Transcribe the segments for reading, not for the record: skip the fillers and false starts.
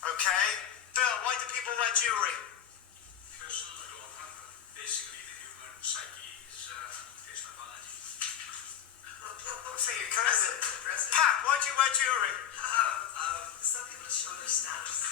Okay. Bill, why do people wear jewellery? Personal adornment, but basically the human psyche is based on vanity. So you correct it. Pat, why do you wear jewellery? Some people show their status.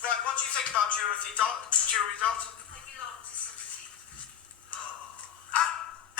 Right, what do you think about jewellery, Dot? I belong to somebody.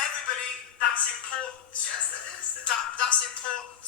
Everybody, that's important. Yes, that is. That's important.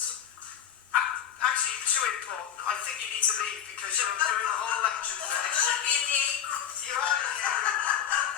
Actually, too important. I think you need to leave because you're doing the whole lecture I today. should be in the A group. You are.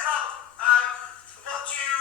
Well, what do you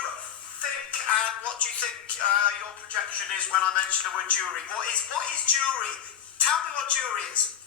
think, and what do you think your projection is when I mention the word jewellery? What is jewellery? Tell me what jewellery is.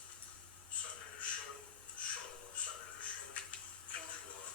Something to show, something to show who you are.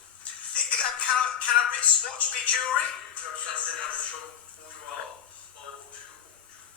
Can a wristwatch be jewellery? You have something to show who you are or who you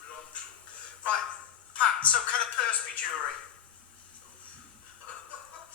belong to. Right, Pat, so can a purse be jewellery?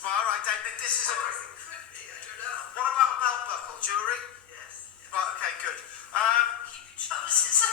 Well, all right, then this is a... I don't know. What about a belt buckle? Jewellery? Yes. Right, okay, good. Keep your trousers.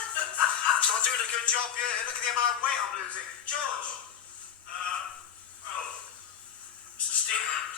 So I'm doing a good job, yeah. Look at the amount of weight I'm losing. George? Well, it's a statement.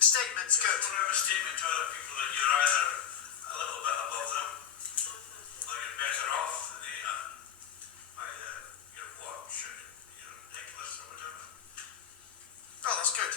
Statement's good. It's a statement to other people that you're either a little bit above them or you're better off than they are by your watch or your necklace or whatever. Oh, that's good.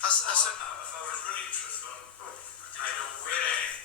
That's If I was really truthful, I don't wear any.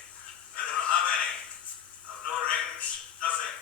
I don't have any. I have no rings, nothing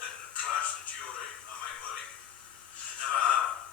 that class the jewellery on my body. I never have.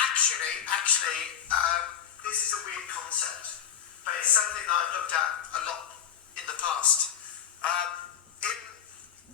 Actually, this is a weird concept, but it's something that I've looked at a lot in the past. In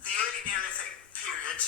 the early Neolithic period,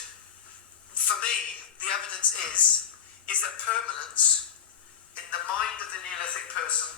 for me, the evidence is that permanence in the mind of the Neolithic person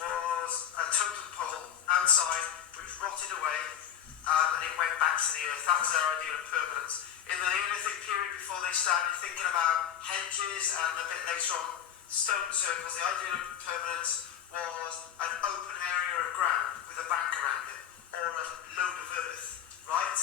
was a totem pole outside which rotted away and it went back to the earth. That was their idea of permanence. In the Neolithic period, before they started thinking about hedges and a bit later on stone circles, the idea of permanence was an open area of ground with a bank around it, or a load of earth, right?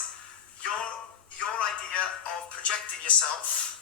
Your idea of projecting yourself,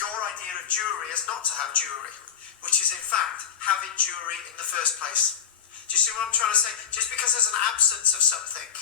your idea of jewellery is not to have jewellery, which is in fact having jewellery in the first place. Do you see what I'm trying to say? Just because there's an absence of something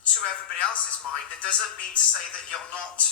to everybody else's mind, it doesn't mean to say that you're not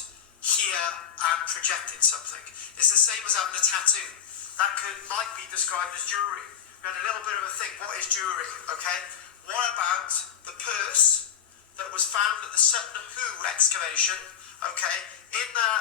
here and projecting something. It's the same as having a tattoo. That might be described as jewellery. We had a little bit of a think, what is jewellery, okay? What about the purse that was found at the Sutton Hoo excavation, okay, in the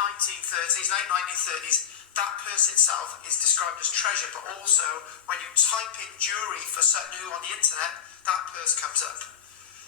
1930s, late 1930s? That purse itself is described as treasure, but also when you type in jewellery for Sutton Hoo on the internet, that purse comes up.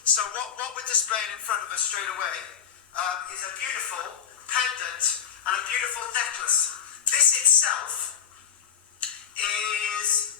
So what we're displaying in front of us straight away is a beautiful pendant and a beautiful necklace. This itself is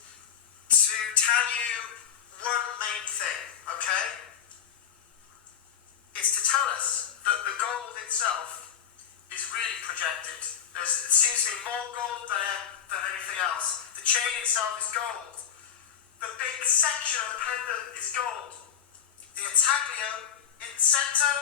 to tell you one main thing, okay? It's to tell us that the gold itself is really projected. It seems to be more gold there than anything else. The chain itself is gold. The big section of the pendant is gold. The intaglio in the centre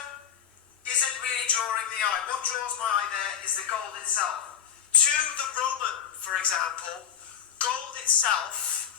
isn't really drawing the eye. What draws my eye there is the gold itself. To the Roman, for example, gold itself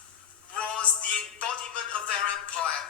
was the embodiment of their empire.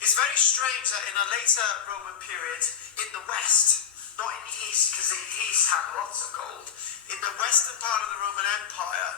It's very strange that in a later Roman period, in the West, not in the East, because the East had lots of gold, in the western part of the Roman Empire,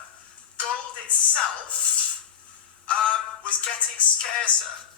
gold itself was getting scarcer.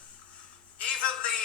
Even the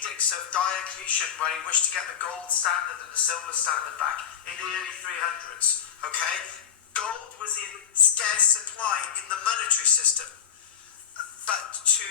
edicts of Diocletian, where he wished to get the gold standard and the silver standard back in the early 300s, okay? Gold was in scarce supply in the monetary system. But to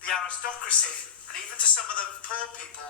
the aristocracy, and even to some of the poor people,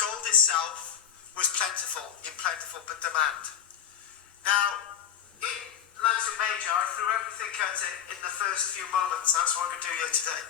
gold itself was plentiful, in plentiful but demand. Now, in Lancet Major, I threw everything at it in the first few moments. That's what I'm going to do here today.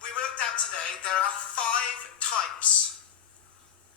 We worked out today, there are 5 types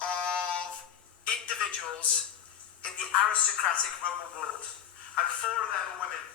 of individuals in the aristocratic Roman world, and 4 of them are women.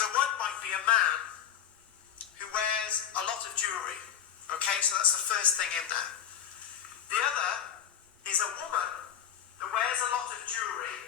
The one might be a man who wears a lot of jewellery, okay, so that's the first thing in there. The other is a woman that wears a lot of jewellery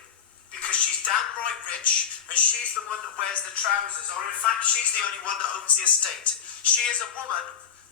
downright rich, and she's the one that wears the trousers, or in fact, she's the only one that owns the estate. She is a woman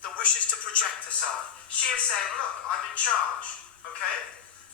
that wishes to project herself. She is saying, look, I'm in charge, okay?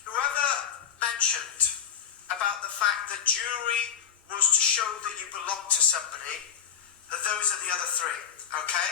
Whoever mentioned about the fact that jewellery was to show that you belong to somebody, those are the other three, okay?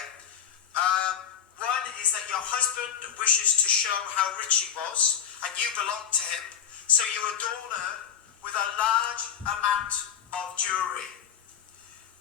One is that your husband wishes to show how rich he was, and you belong to him, so you adorn her with a large amount of jewellery.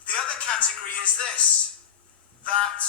The other category is this, that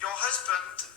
your husband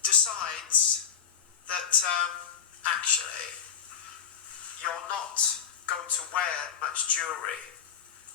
decides that actually you're not going to wear much jewellery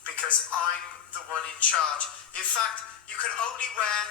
because I'm the one in charge. In fact, you can only wear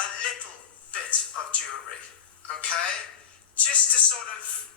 a little bit of jewellery, okay? Just to sort of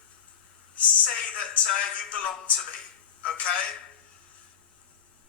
say that you belong to me, okay?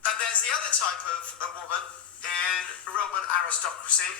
And there's the other type of a woman in Roman aristocracy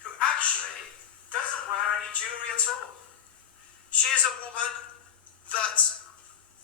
who actually doesn't wear any jewellery at all. She is a woman that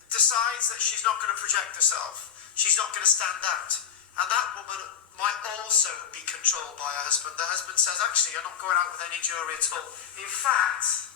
decides that she's not going to project herself. She's not going to stand out. And that woman might also be controlled by her husband. The husband says, actually, you're not going out with any jewellery at all. In fact,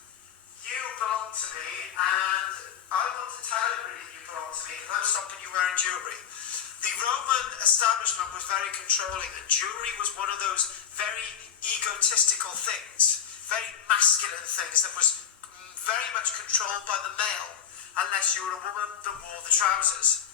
you belong to me, and I want to tell everybody that you belong to me, and I'm stopping you wearing jewellery. The Roman establishment was very controlling, and jewellery was one of those very egotistical things, very masculine things that was very much controlled by the male, unless you were a woman that wore the trousers.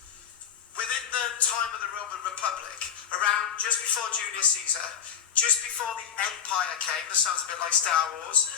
Within the time of the Roman Republic, around just before Julius Caesar, just before the Empire came, this sounds a bit like Star Wars,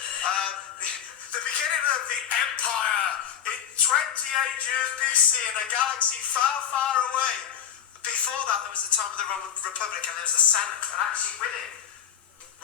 the beginning of the Empire in 28 years BC in a galaxy far, far away. Before that, there was the time of the Roman Republic, and there was the Senate, and actually with it,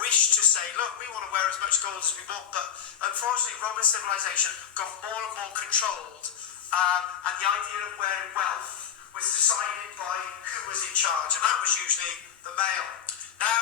wished to say, look, we want to wear as much gold as we want, but unfortunately Roman civilization got more and more controlled, and the idea of wearing wealth was decided by who was in charge, and that was usually the male. Now,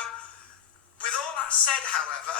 with all that said, however,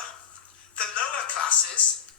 the lower classes,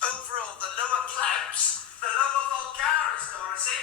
overall, the lower plebs, the lower vulgaris, Dorothy,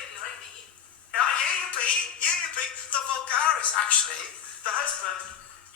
the vulgaris, actually, the husband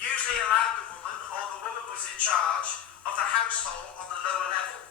usually allowed the woman, or the woman was in charge of the household on the lower level.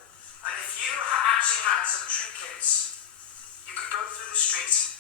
And if you actually had some trinkets, you could go through the street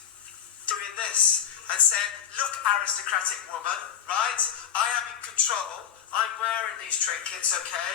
doing this and say, look, aristocratic woman, right? I am in control. I'm wearing these trinkets, okay?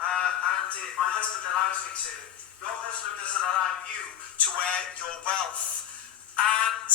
And my husband allows me to. Your husband doesn't allow you to wear your wealth. And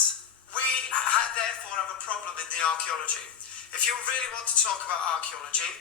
we therefore have a problem in the archaeology. If you really want to talk about archaeology,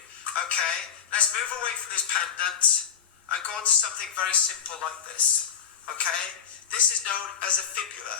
okay, let's move away from this pendant and go on to something very simple like this, okay? This is known as a fibula.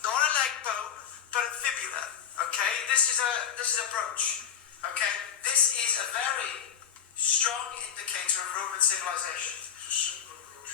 Not a leg bone, but a fibula, okay? This is a brooch, okay? This is a very strong indicator of Roman civilization.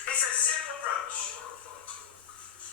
It's a simple brooch.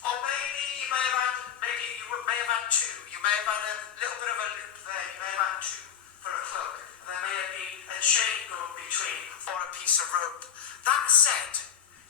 Or maybe you may have had two. You may have had a little bit of a loop there. You may have had two for a cloak. And there may have been a chain going between, or a piece of rope. That said,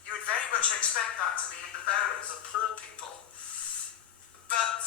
you would very much expect that to be in the burials of poor people. But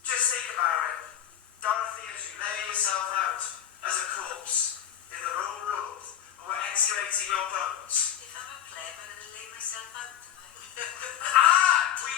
just think about it. Dorothy, as you lay yourself out as a corpse in the Roman road, and we're excavating your bones. If I'm a pleb, I'm going to lay myself out.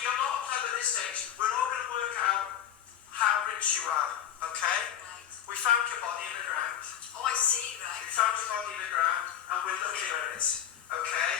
You're not a pleb at this stage. We're all going to work out how rich you are, okay? Right. We found your body in the ground. Oh, I see, right. We found your body in the ground, and we're looking at it, okay?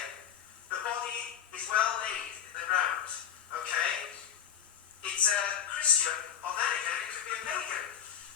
The body is well laid in the ground, okay? It's a Christian, or then again, it could be a pagan.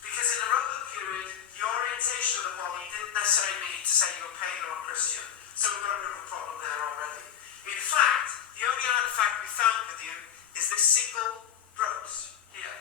Because in the Roman period, the orientation of the body didn't necessarily mean to say you're pagan or Christian. So we've got a bit of a problem there already. In fact, the only artifact we found with you is this single brooch here,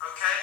okay?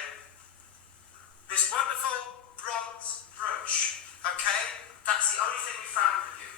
This wonderful bronze brooch, okay? That's the only thing we found with you.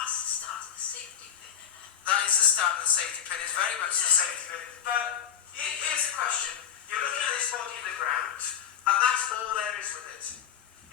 That's the start of the safety pin, isn't it? That is the start of the safety pin. It's very much the safety pin. But here's the question. You're looking at this body in the ground, and that's all there is with it.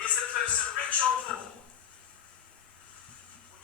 Is the person rich or poor?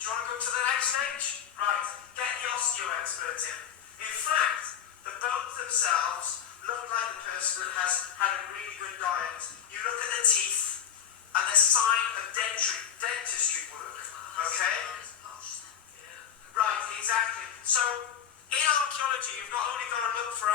Do you want to go to the next stage? Right. Get the osteo expert in. In fact, the bones themselves look like the person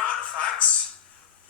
artifacts,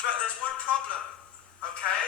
but there's one problem, okay?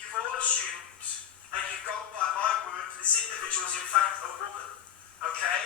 You've all assumed, and you've gone by my word, this individual is in fact a woman, okay?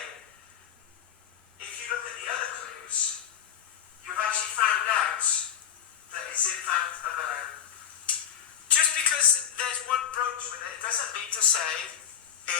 If you look at the other clues, you've actually found out that it's in fact a man. Just because there's one brooch with it doesn't mean to say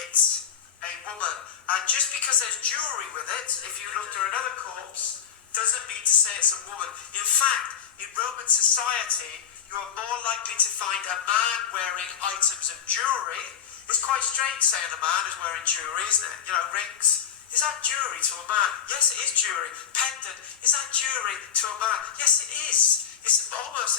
it's a woman. And just because there's jewellery with it, if you looked at another corpse, doesn't mean to say it's a woman. In fact, in Roman society, you are more likely to find a man wearing items of jewellery. It's quite strange saying a man is wearing jewellery, isn't it? You know, rings. Is that jewellery to a man? Yes, it is jewellery. Pendant. Is that jewellery to a man? Yes, it is. It's almost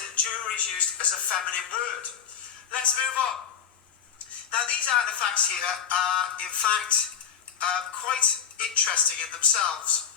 that jewellery is used as a feminine word. Let's move on. Now, these artefacts here are, in fact, quite interesting in themselves.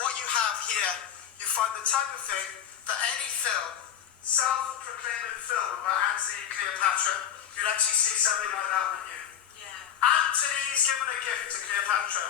What you have here, you find the type of thing that any film, self-proclaimed film about Antony and Cleopatra, you'd actually see something like that, wouldn't you? Yeah. Antony is given a gift to Cleopatra.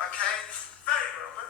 Okay? Very Roman.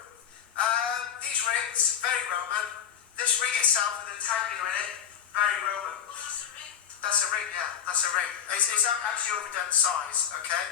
These rings, very Roman. This ring itself with the tagline in it, very Roman. Well, that's a ring. That's a ring, yeah. That's a ring. It's actually overdone size, okay?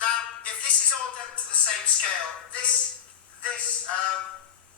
Now, if this is all done to the same scale, this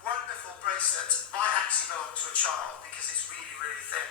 wonderful bracelet might actually belong to a child because it's really, really thin.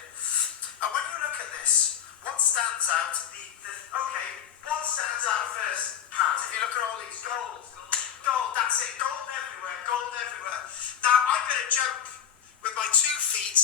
And when you look at this, what stands out? What stands out first, Pat? If you look at all these, gold, that's it, gold everywhere. Now, I'm going to jump with my 2 feet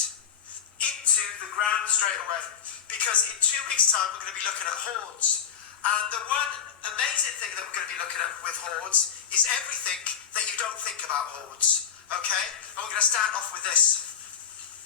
into the ground straight away because in 2 weeks' time we're going to be looking at hoards. And the one amazing thing that we're going to be looking at with hoards is everything that you don't think about hoards. Okay? And we're going to start off with this.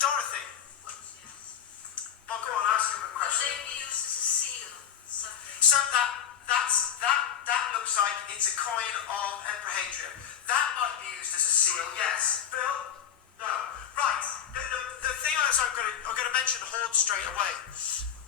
Dorothy. Well, go on, ask him a question. They be used as a seal. Something. So that looks like it's a coin of Emperor Hadrian. That might be used as a seal, yes. Bill? No. Right. The thing is, I'm going to mention hoard straight away.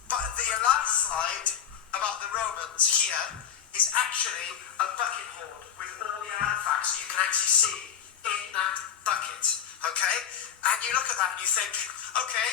But the last slide about the Romans here is actually a bucket hoard with all the artifacts that you can actually see in that bucket. Okay? And you look at that and you think, okay,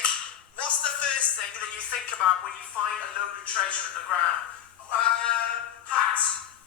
what's the first thing that you think about when you find a load of treasure in the ground? Pat.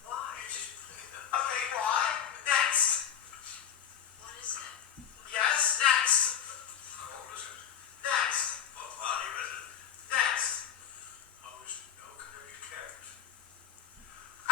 Why? Okay, why? Next. What is it? Yes, next. How old is it? Next. What value is it? Next. How can it be kept?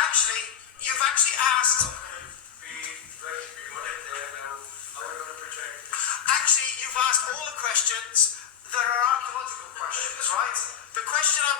Actually, you've actually asked. How can it be money there now? How are we going to protect it? Actually, you've asked all the questions that are archaeological questions, right? The question I'm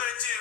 going to do.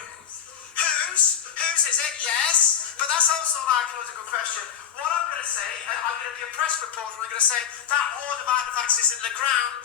Whose is it? Yes, but that's also an archaeological question. What I'm going to say, I'm going to be a press reporter. I'm going to say that hoard of artifacts is in the ground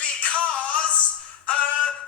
because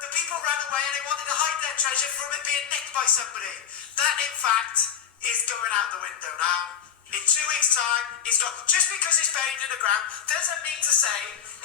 the people ran away and they wanted to hide their treasure from it being nicked by somebody. That, in fact, is going out the window now. In 2 weeks' time, it's gone. Just because it's buried in the ground doesn't mean to say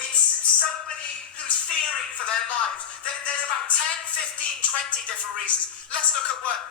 it's somebody who's fearing for their lives. There's about 10, 15, 20 different reasons. Let's look at one.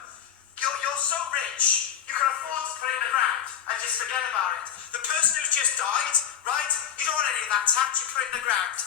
You're so rich, you can afford to put it in the ground and just forget about it. The person who's just died, right? You don't want any of that tax, you put it in the ground.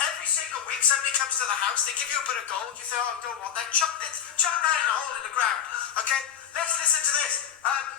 Every single week, somebody comes to the house, they give you a bit of gold, you say, oh, I don't want that, chuck that in a hole in the ground. Okay, let's listen to this.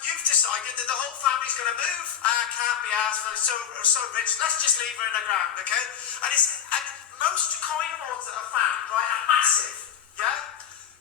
You've decided that the whole family's going to move. Can't be asked for, so rich, let's just leave her in the ground, okay? And most coin hoards that are found, right, are massive, yeah?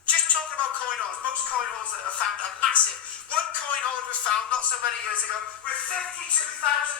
Just talking about coin hoards, most coin hoards that are found are massive. One coin hoard was found not so many years ago with 52,000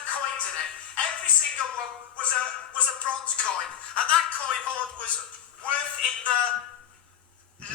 coins in it. Every single one was a bronze coin, and that coin hoard was worth in the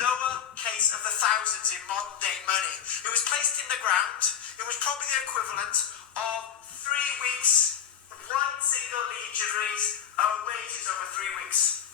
lower case of the thousands in modern day money. It was placed in the ground. It was probably the equivalent of 3 weeks, one single legionary's wages over 3 weeks.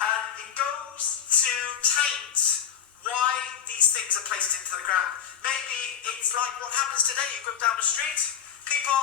And it goes to taint why these things are placed into the ground. Maybe it's like what happens today. You go down the street, people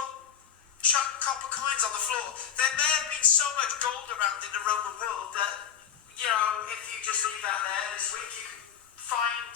chuck copper coins on the floor. There may have been so much gold around in the Roman world that, you know, if you just leave that there this week, you can find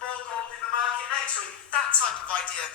more gold in the market next week. That type of idea.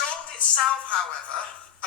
Gold itself, however,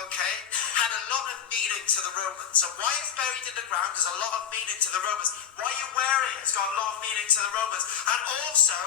okay, had a lot of meaning meaning to the Romans. And why it's buried in the ground, there's a lot of meaning to the Romans. Why you wear it, it's got a lot of meaning to the Romans. And also,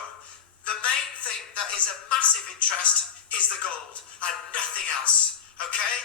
the main thing that is of massive interest is the gold and nothing else. Okay?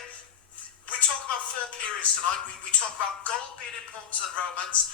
We talk about 4 periods tonight. We talk about gold being important to the Romans.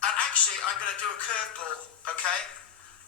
And actually, I'm going to do a curveball. Okay?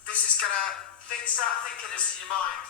This is going to start thinking this in your mind.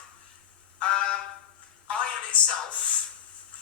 Iron itself,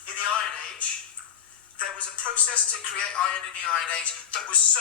in the Iron Age, there was a process to create iron in the Iron Age that was so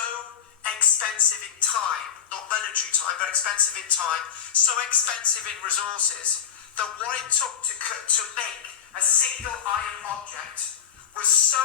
expensive in time, not monetary time, but expensive in time, so expensive in resources, that what it took to make a single iron object was so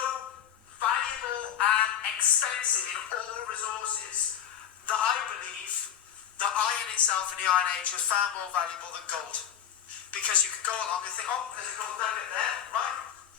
valuable and expensive in all resources that I believe that iron itself in the Iron Age was far more valuable than gold. Because you could go along and think, oh, there's a gold nugget there, right?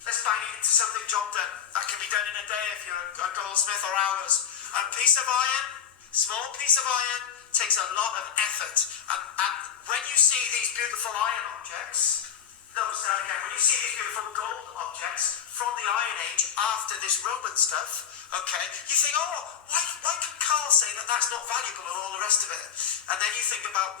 Let's bang it into something, job done. That can be done in a day if you're a goldsmith, or hours. A piece of iron, small piece of iron, takes a lot of effort. And when you see these beautiful iron objects, when you see these beautiful gold objects from the Iron Age after this Roman stuff, okay, you think, oh, why can Karl say that that's not valuable and all the rest of it? And then you think about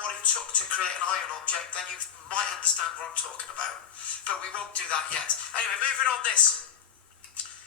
what it took to create an iron object, then you might understand what I'm talking about. But we won't do that yet. Anyway, moving on this.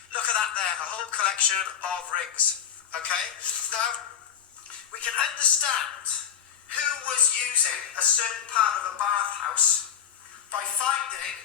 Look at that there, a whole collection of rings. Okay? Now, we can understand who was using a certain part of a bathhouse by finding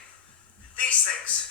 these things.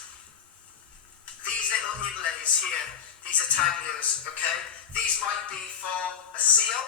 These little inlays here, these intaglios, okay? These might be for a seal.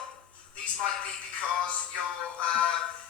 These might be because you're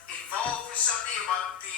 involved with somebody. You might be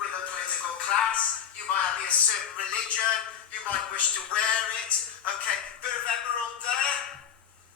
with a political class. You might be a certain religion. You might wish to wear it. Okay, bit of emerald there.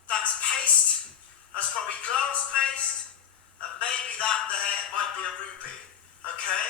That's paste. That's probably glass paste. And maybe that there might be a rupee. Okay?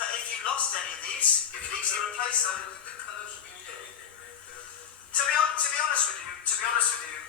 But if you lost any of these, you could easily replace them. To be honest with you,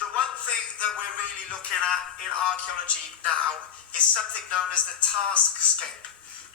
the one thing that we're really looking at in archaeology now is something known as the taskscape,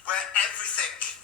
where everything,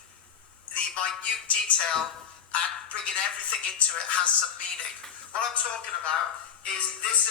the minute detail and bringing everything into it has some meaning. What I'm talking about is this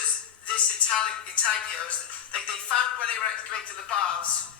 intaglios. They found when they were excavating the baths,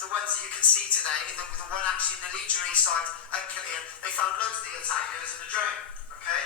the ones that you can see today, the one actually in the Jewellery site at Killian, they found loads of the intaglios in the drain, okay?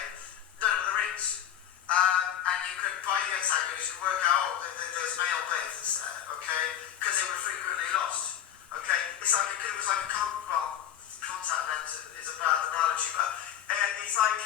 None of the rings. And you could buy the intaglios and work out, there's male bathers there, okay? Because they were frequently lost, okay? It was like a contact lens is a bad analogy, but it's like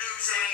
losing,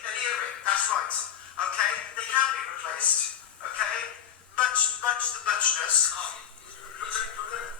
an earring, that's right. Okay, they can be replaced. Okay, much the muchness.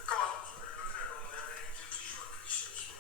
Go on.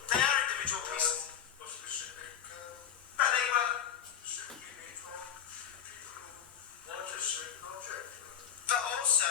They are individual pieces, but they were. But also,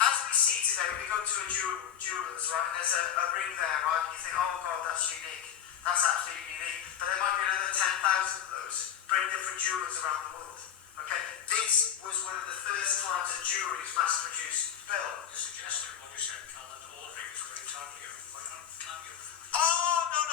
as we see today, we go to a jeweller's, right? And there's a ring there, right? And you think, oh God, that's unique. That's absolutely unique. But there might be another 10,000 of those. Bring different jewellers around the world. Okay, this was one of the first times that jewellery was mass-produced. Bill? You suggested when you said that all rings were intaglio. Why not cameo? Oh, no.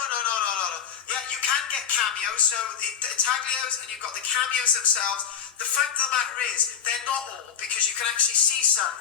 Yeah, you can get cameos. So the intaglios, and you've got the cameos themselves. The fact of the matter is, they're not all, because you can actually see some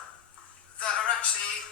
that are actually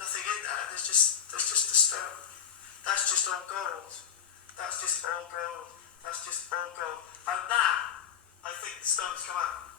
nothing in there. There's just a stone. That's just all gold. That's just all gold. That's just all gold. And that, I think the stones come out.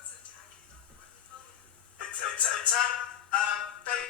What's a tacky?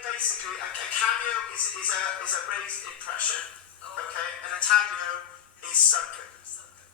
Basically, a cameo is a raised impression. Okay? An intaglio is sunken.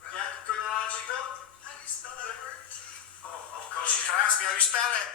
Right. Yeah? Good analogy, Bill? How do you spell that word? Oh gosh, you can ask me how you spell it.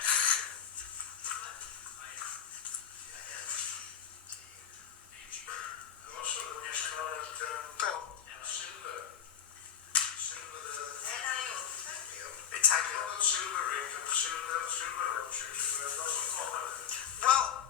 Well,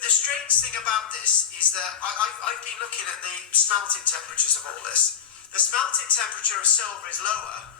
the strange thing about this is that I've been looking at the smelting temperatures of all this. The smelting temperature of silver is lower.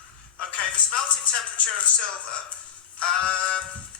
Okay, the smelting temperature of silver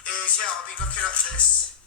is, I've been looking at this.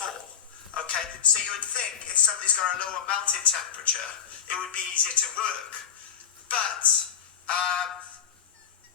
fall. Okay, so you would think if somebody's got a lower melting temperature, it would be easier to work. But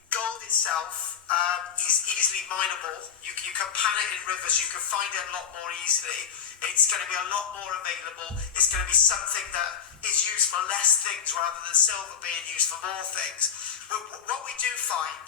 gold itself is easily mineable. You can pan it in rivers, you can find it a lot more easily. It's going to be a lot more available. It's going to be something that is used for less things rather than silver being used for more things. What we do find,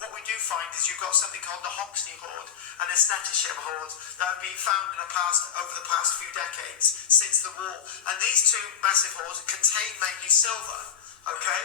what we do find is you've got something called the Hoxne hoard and the Snettisham hoard that have been found over the past few decades since the war. And these two massive hoards contain mainly silver, okay?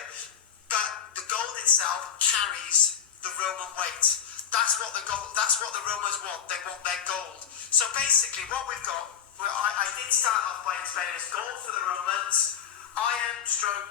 But the gold itself carries the Roman weight. That's what the Romans want. They want their gold. So basically what we've got, well, I did start off by explaining this: gold for the Romans, iron stroke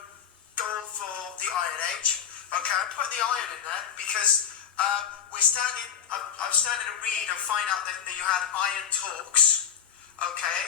gold for the Iron Age. Okay, I'm putting the iron in there because I'm starting to read and find out that you had iron talks, okay,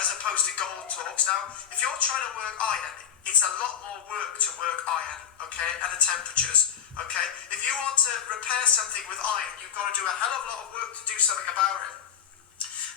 as opposed to gold talks. Now, if you're trying to work iron, it's a lot more work to work iron, okay, and the temperatures, okay. If you want to repair something with iron, you've got to do a hell of a lot of work to do something about it.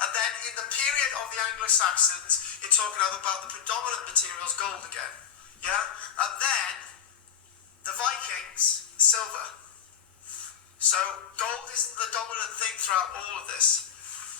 And then in the period of the Anglo-Saxons, you're talking about the predominant materials, gold again, yeah, and then the Vikings, silver. So gold is the dominant thing throughout all of this.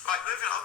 Right, moving on.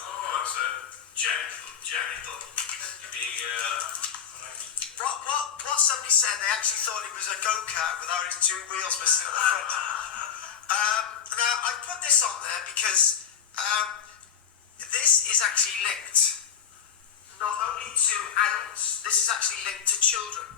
Oh, it's a genital. What somebody said, they actually thought it was a go-kart without its two wheels missing at the front. Now, I put this on there because this is actually linked not only to adults, this is actually linked to children.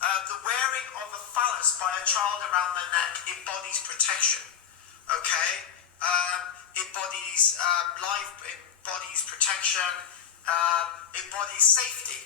The wearing of a phallus by a child around the neck embodies protection, okay? Embodies life, embodies protection, embodies safety,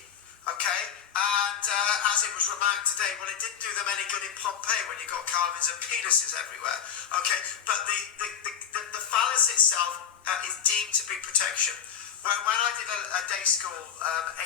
okay? And as it was remarked today, well, it didn't do them any good in Pompeii when you got carvings of penises everywhere, okay? But the phallus itself is deemed to be protection. When I did a day school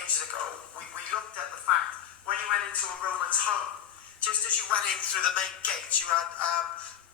ages ago, we looked at the fact when you went into a Roman's home, just as you went in through the main gate, you had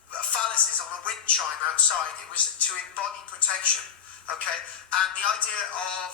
phalluses on a wind chime outside. It was to embody protection, okay? And the idea of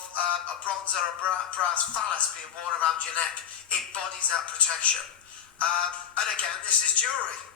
a bronze or a brass phallus being worn around your neck embodies that protection. And again, this is jewellery.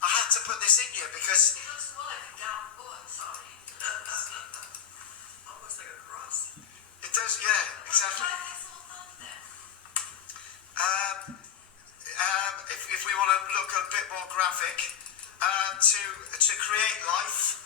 I had to put this in here because It looks more like a down board, sorry. Almost like a cross. it does, yeah, exactly. Why is all done then? If we want to look a bit more graphic, to create life,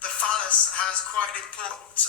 the phallus has quite an important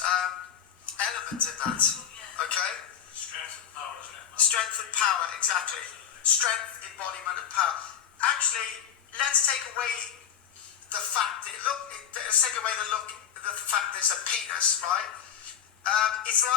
element in that. Okay? Strength and power, isn't it? Strength and power, exactly. Strength, embodiment, and power. Actually, let's take away the fact that let's take away the fact there's a penis, right? It's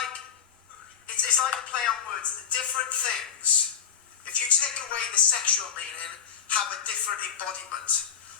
like a play on words. Different things, if you take away the sexual meaning, have a different embodiment.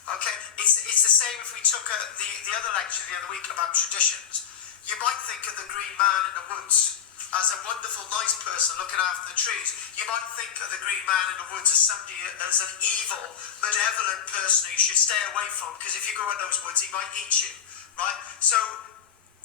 Okay, it's the same if we took the other lecture the other week about traditions. You might think of the green man in the woods as a wonderful, nice person looking after the trees. You might think of the green man in the woods as somebody, as an evil, malevolent person who you should stay away from, because if you go in those woods, he might eat you, right? So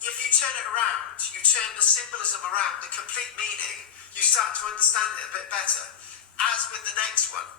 if you turn it around, you turn the symbolism around, the complete meaning, you start to understand it a bit better. As with the next one,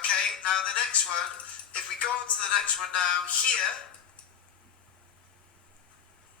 okay? Now the next one, if we go on to the next one now, here,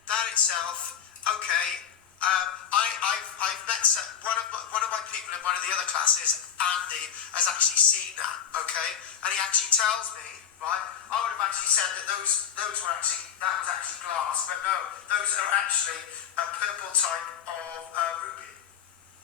that itself, okay, I've met one of my people in one of the other classes, Andy, has actually seen that, okay? And he actually tells me, right, I would have actually said that that was actually glass, but no, those are actually a purple type of ruby.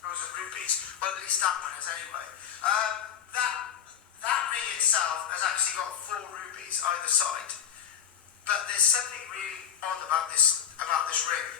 Those are rubies. Well, at least that one is anyway. That ring itself has actually got 4 rubies either side. But there's something really odd about this ring.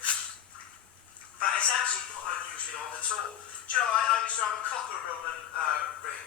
But it's actually not unusually odd at all. Do you know, I used to have a copper Roman ring,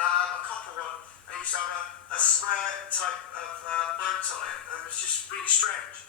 a copper one. I used to have a square type of mount on it, and it was just really strange.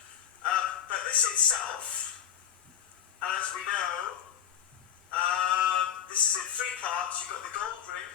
But this itself, as we know, This is in 3 parts. You've got the gold ring,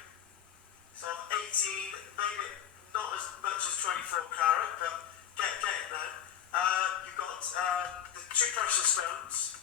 so 18, maybe not as much as 24 carat, but getting there. You've got the 2 precious stones,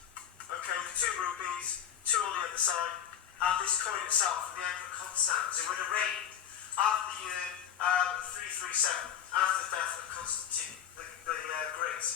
okay, the 2 rubies, 2 on the other side, and this coin itself from the Emperor Constans, who would have reigned after the year 337, after the death of Constantine the Great.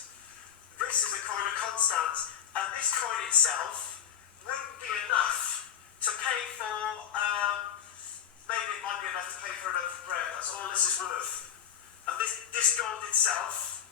This is a coin of Constans, and this coin itself wouldn't be enough to pay for, maybe it might be enough to pay for a loaf of bread. That's all this is worth. And this gold itself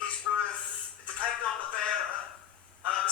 is worth, depending on the bearer,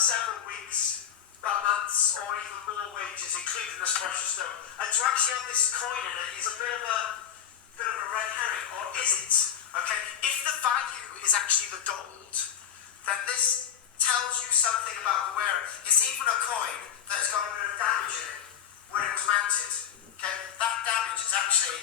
several weeks, months, or even more wages, including this precious stone. And to actually have this coin in it is a bit of a red herring, or is it? Okay, if the value is actually the gold, then this tells you something about the wearer. It's even a coin that has got a bit of damage in it when it was mounted. Okay, that damage is actually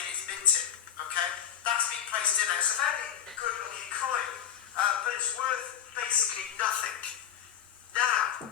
in its minting. Okay, that's been placed in there. It's a very good looking coin, but it's worth basically nothing. Now,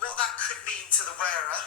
what that could mean to the wearer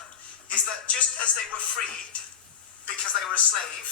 is that just as they were freed because they were a slave,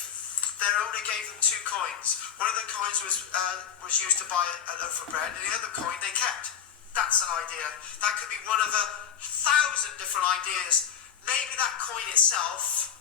their owner gave them 2 coins. One of the coins was used to buy a loaf of bread, and the other coin they kept. That's an idea. That could be one of a 1,000 different ideas. Maybe that coin itself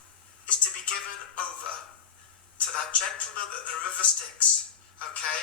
is to be given over to that gentleman at the river Styx. Okay?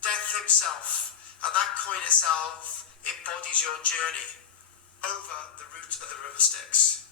Death himself. And that coin itself embodies your journey over the route of the river Styx.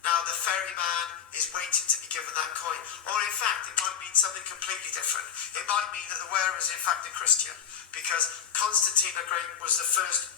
Now the ferryman is waiting to be given that coin. Or in fact, it might mean something completely different. It might mean that the wearer is in fact a Christian, because Constantine the Great was the first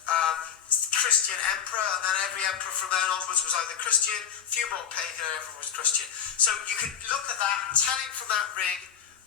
Christian emperor, and then every emperor from then onwards was either Christian, few more pagan, and everyone was Christian. So you can look at that, telling from that ring,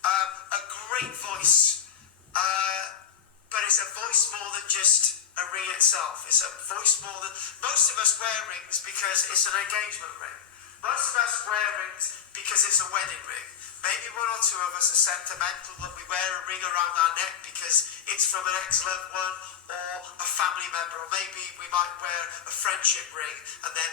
a great voice, but it's a voice more than just a ring itself. It's a voice more than... Most of us wear rings because it's an engagement ring. Most of us wear rings because it's a wedding ring. Maybe 1 or 2 of us are sentimental that we wear a ring around our neck because it's from an ex-loved one or a family member, or maybe we might wear a friendship ring, and then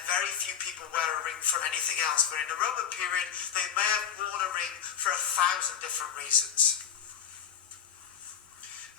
very few people wear a ring for anything else. But in the Roman period, they may have worn a ring for 1,000 different reasons.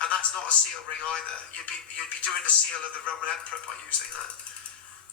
And that's not a seal ring either. You'd be doing the seal of the Roman Emperor by using that.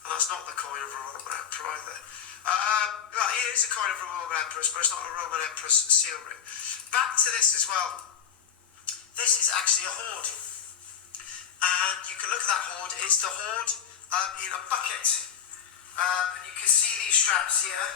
And that's not the coin of a Roman Emperor either. Well, it is a coin of a Roman Emperor, but it's not a Roman Emperor's seal ring. Back to this as well. This is actually a hoard. And you can look at that hoard. It's the hoard in a bucket. And you can see these straps here.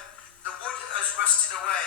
The wood has rusted away.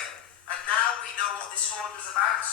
And now we know what this hoard was about.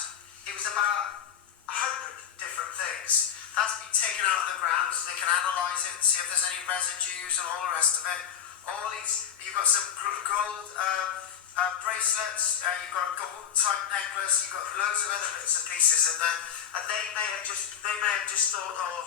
It was about 100 different things. That's been taken out of the ground so they can analyse it and see if there's any residues and all the rest of it. All these, you've got some gold bracelets, you've got a gold type necklace, you've got loads of other bits and pieces in there, and they may have just thought, oh,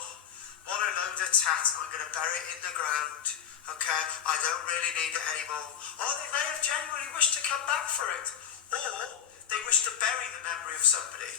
what a load of tat, I'm going to bury it in the ground. Okay, I don't really need it anymore. Or they may have genuinely wished to come back for it, or they wish to bury the memory of somebody.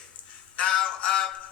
Now,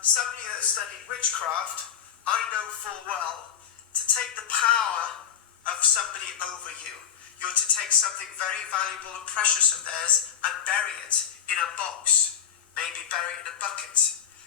somebody that studied witchcraft, I know full well, to take the power of somebody over you, you're to take something very valuable and precious of theirs and bury it in a box, maybe bury it in a bucket.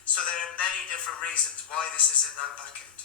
So there are many different reasons why this is in that bucket.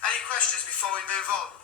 Any questions before we move on?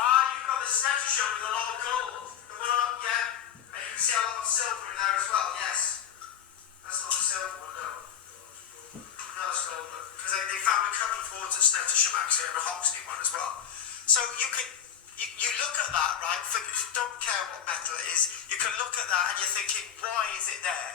You've got the statue show with a lot of gold. The one up, yeah. And you can see a lot of silver in there as well, yes. That's not the silver one, no. No, it's gold, because they found a couple of hoards at Snettisham actually, and a Hoxley one as well. So you look at that, right, don't care what metal it is, you can look at that and you're thinking, why is it there?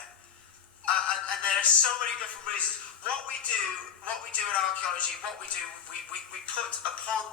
And there are so many different reasons. What we do in archaeology, we put upon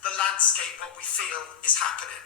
the landscape what we feel is happening,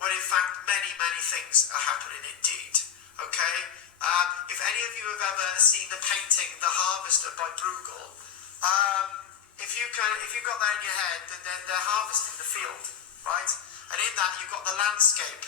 when in fact many things are happening indeed. Okay? If any of you have ever seen the painting The Harvester by Bruegel, if you've got that in your head, then they're harvesting the field, right? And in that you've got the landscape.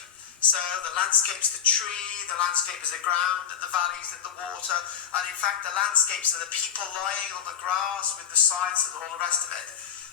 So the landscape's the tree, the landscape is the ground, and the valleys and the water, and in fact the landscapes are the people lying on the grass with the sides and all the rest of it.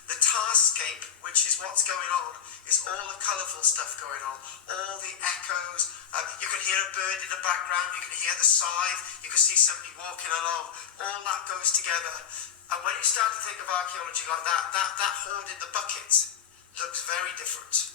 The tarscape, which is what's going on, is all the colourful stuff going on, all the echoes. You can hear a bird in the background, you can hear the scythe, you can see somebody walking along. All that goes together. And when you start to think of archaeology like that hoard in the bucket looks very different.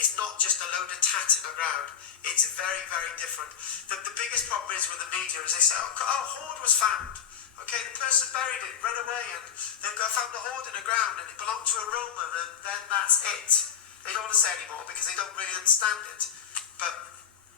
It's not just a load of tat in the ground. It's very, very different. The biggest problem is with the media is they say, oh, hoard was found. Okay, the person buried it, ran away, and they've found the hoard in the ground, and it belonged to a Roman, and then that's it. They don't want to say anymore because they don't really understand it. But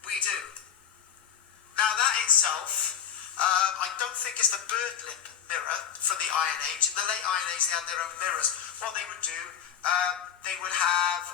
we do. Now that itself, I don't think is the bird lip mirror from the Iron Age. In the late Iron Age, they had their own mirrors. What they would do, they would have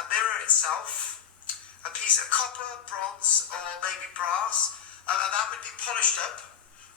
a mirror itself, a piece of copper, bronze, or maybe brass, and that would be polished up.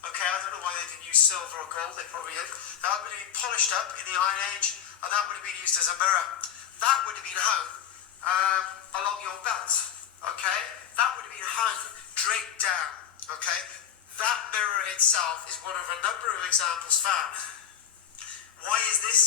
Okay, I don't know why they didn't use silver or gold, they probably did. That would have been polished up in the Iron Age, and that would have been used as a mirror. That would have been hung along your belt, okay? That would have been hung, draped down, okay? That mirror itself is one of a number of examples found. Why is this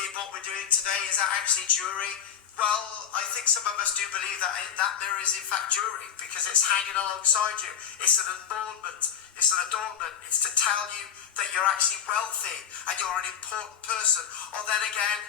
in what we're doing today? Is that actually jewellery? Well, I think some of us do believe that that mirror is in fact jewellery because it's hanging alongside you. It's an adornment. It's an adornment. It's to tell you that you're actually wealthy and you're an important person. Or then again,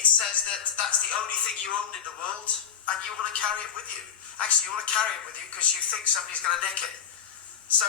it says that that's the only thing you own in the world and you want to carry it with you. Actually, you want to carry it with you because you think somebody's going to nick it. So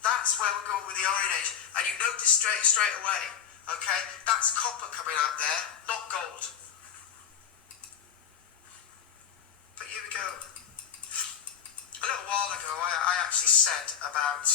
that's where we're going with the Iron Age. And you notice straight away, okay, that's copper coming out there, not gold. But here we go. A little while ago, I actually said about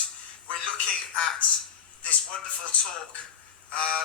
we're looking at this wonderful talk,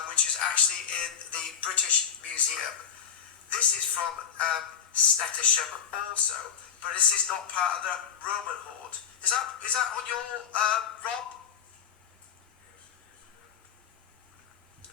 which is actually in the British Museum. This is from Snettisham also, but this is not part of the Roman hoard. Is that on your Rob?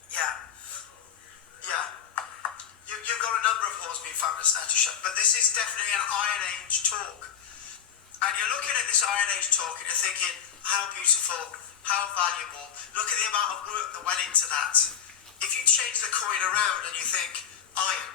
Yeah. You've got a number of hoards being found at Snettisham, but this is definitely an Iron Age talk. And you're looking at this Iron Age talk and you're thinking, how beautiful, how valuable. Look at the amount of work that went into that. If you change the coin around and you think, iron,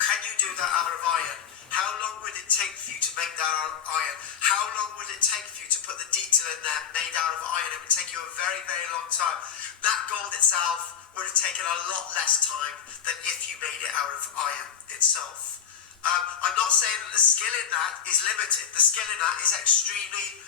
can you do that out of iron? How long would it take for you to make that out of iron? How long would it take for you to put the detail in there made out of iron? It would take you a very, very long time. That gold itself would have taken a lot less time than if you made it out of iron itself. I'm not saying that the skill in that is limited. The skill in that is extremely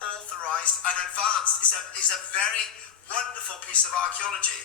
authorised and advanced. It's a very wonderful piece of archaeology.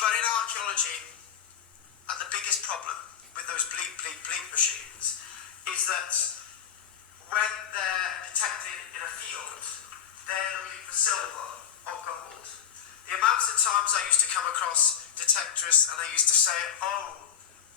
But in archaeology, and the biggest problem with those bleep machines is that when they're detected in a field, they're looking for silver or gold. The amounts of times I used to come across detectorists and I used to say,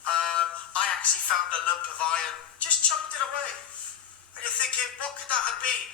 I actually found a lump of iron, just chucked it away. And you're thinking, what could that have been?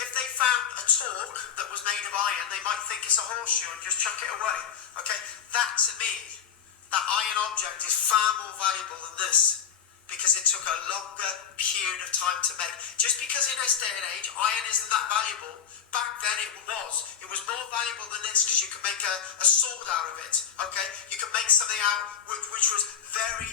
If they found a torque that was made of iron, they might think it's a horseshoe and just chuck it away. Okay, that to me, that iron object is far more valuable than this because it took a longer period of time to make. Just because in this day and age, iron isn't that valuable, back then it was. It was more valuable than this because you could make a sword out of it, okay? You could make something out which was very,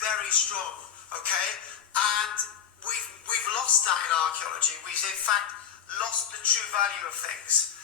very strong, okay? And we've lost that in archaeology. We've in fact lost the true value of things.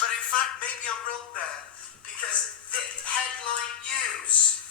But in fact, maybe I'm wrong there because the headline news,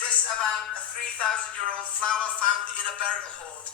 this about a 3,000-year-old flower found in a burial hoard.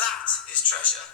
That is treasure.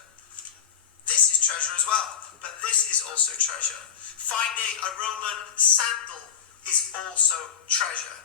This is treasure as well, but this is also treasure. Finding a Roman sandal is also treasure.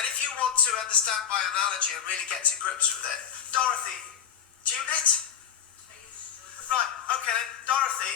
And if you want to understand my analogy and really get to grips with it, Dorothy, do you knit? Right, okay then, Dorothy,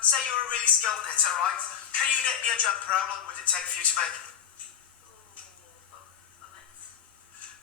say you're a really skilled knitter, right? Can you knit me a jumper? How long would it take for you to make it?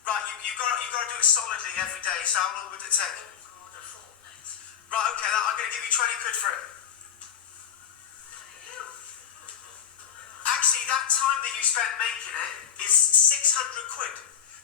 Right, you've got to do it solidly every day, so how long would it take? Right, okay, I'm going to give you 20 quid for it. Actually, that time that you spent making it is 600 quid.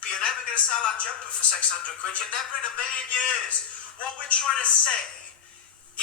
but you're never going to sell that jumper for 600 quid. You're never in a million years. What we're trying to say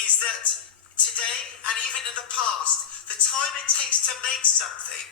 is that today and even in the past, the time it takes to make something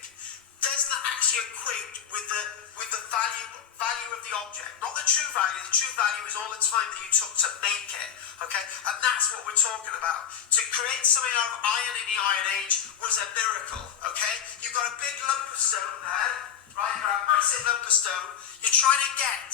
doesn't actually equate with the value of the object. Not the true value. The true value is all the time that you took to make it. Okay? And that's what we're talking about. To create something out of iron in the Iron Age was a miracle. Okay? You've got a big lump of stone there, right? You've got a massive lump of stone. You're trying to get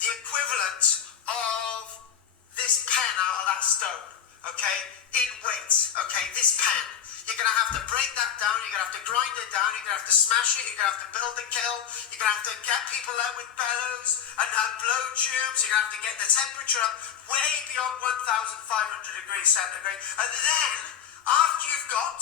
the equivalent of this pen out of that stone. Okay? In weight. Okay? This pen. You're going to have to break that down, you're going to have to grind it down, you're going to have to smash it, you're going to have to build a kiln, you're going to have to get people there with bellows and blow tubes, you're going to have to get the temperature up way beyond 1,500 degrees centigrade. And then, after you've got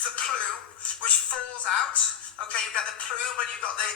the plume, which falls out, okay, you've got the plume and you've got the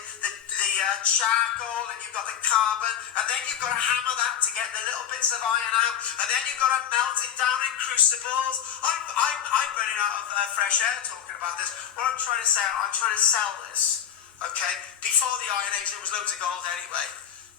charcoal and you've got the carbon, and then you've got to hammer that to get the little bits of iron out, and then you've got to melt it down in crucibles. I'm running out of fresh air talking about this. What I'm trying to say, I'm trying to sell this, okay? Before the Iron Age, there was loads of gold anyway.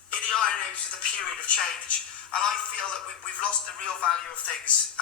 In the Iron Age was the period of change, and I feel that we've lost the real value of things.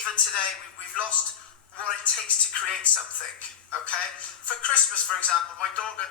Even today, we've lost what it takes to create something, okay? For Christmas, for example, my daughter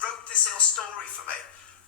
wrote this little story for me,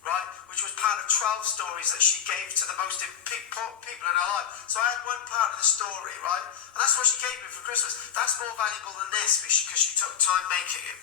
right? Which was part of 12 stories that she gave to the most important people in her life. So I had one part of the story, right? And that's what she gave me for Christmas. That's more valuable than this because she took time making it.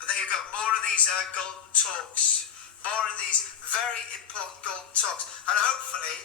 And there you go, more of these golden talks. More of these very important golden talks. And hopefully,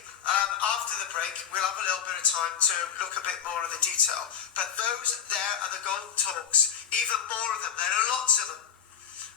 after the break, we'll have a little bit of time to look a bit more at the detail. But those there are the golden talks. Even more of them. There are lots of them.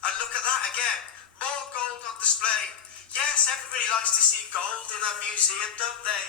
And look at that again. More gold on display. Yes, everybody likes to see gold in a museum, don't they?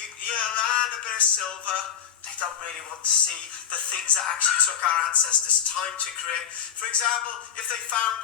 And a bit of silver. They don't really want to see the things that actually took our ancestors time to create. For example, if they found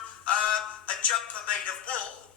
a jumper made of wool,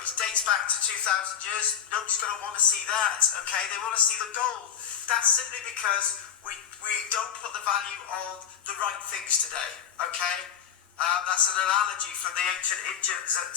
which dates back to 2,000 years, nobody's going to want to see that, okay? They want to see the gold. That's simply because we don't put the value on the right things today, okay? That's an analogy from the ancient Indians that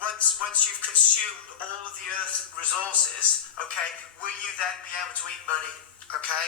once you've consumed all of the earth's resources, okay, will you then be able to eat money, okay?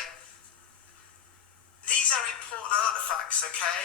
These are important artefacts, okay?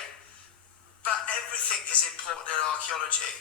But everything is important in archaeology.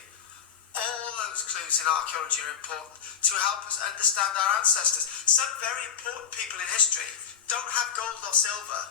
All those clues in archaeology are important to help us understand our ancestors. Some very important people in history don't have gold or silver,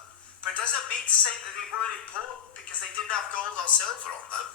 but it doesn't mean to say that they weren't important because they didn't have gold or silver on them.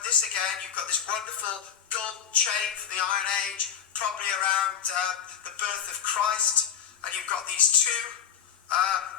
This again, you've got this wonderful golden chain from the Iron Age, probably around the birth of Christ, and you've got these two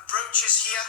brooches here,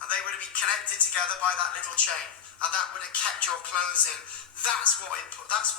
and they would have been connected together by that little chain, and that would have kept your clothes in. That's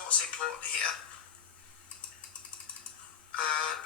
what's important here.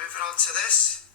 Moving on to this.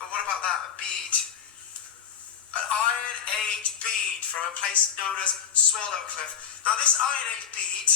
And what about that? A bead. An Iron Age bead from a place known as Swallowcliff. Now this Iron Age bead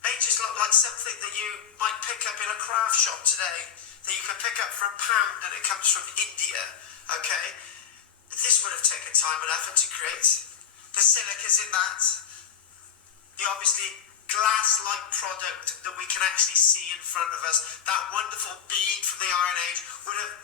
may just look like something that you might pick up in a craft shop today, that you can pick up for £1 and it comes from India, okay? This would have taken time and effort to create. The silica's in that. The obviously glass-like product that we can actually see in front of us, that wonderful bead from the Iron Age,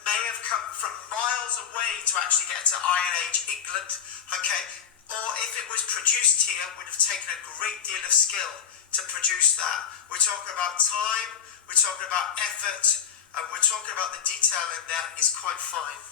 may have come from miles away to actually get to Iron Age England, okay? Or if it was produced here, would have taken a great deal of skill to produce that. We're talking about time, we're talking about effort, and we're talking about the detail in that is quite fine.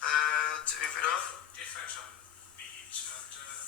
And moving on. Did find some beads at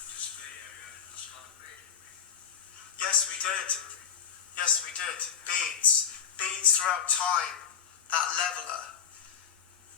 display area in the Scotland Bay, didn't we? Yes, we did. Yes, we did. Beads. Beads throughout time. That leveller.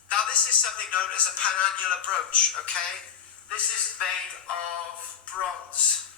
Now, this is something known as a panannular brooch, okay? This is made of bronze.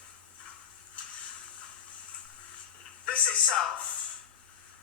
This itself,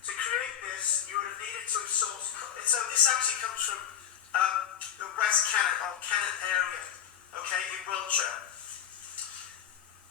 to create this, you would have needed to have sourced. So this actually comes from the West Kennet or Kennet area, okay, in Wiltshire.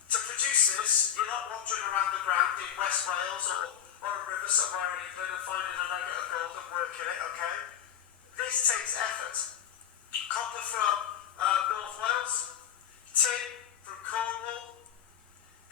To produce this, you're not wandering around the ground in West Wales or or a river somewhere in England and finding a nugget of gold and working it, okay? This takes effort. Copper from North Wales, tin from Cornwall.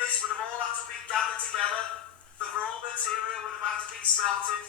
This would have all had to be gathered together. The raw material would have had to be smelted,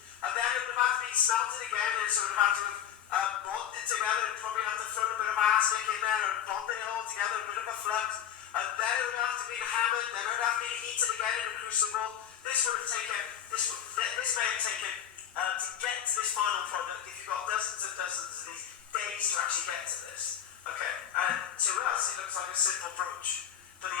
and then it would have had to be smelted again, and so it would have had to have bonded together, and probably have to throw a bit of arsenic in there and bond it all together, a bit of a flux, and then it would have to be hammered, then it would have to be heated again in a crucible. This may have taken, to get to this final product, if you've got dozens and dozens of these days to actually get to this. Okay, and to us it looks like a simple brooch, but the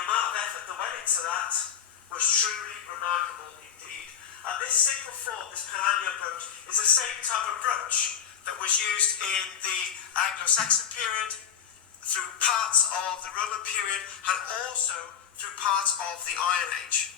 amount of effort that went into that was truly remarkable indeed. And this simple form, this Panania brooch, is the same type of brooch that was used in the Anglo-Saxon period, through parts of the Roman period, and also through parts of the Iron Age.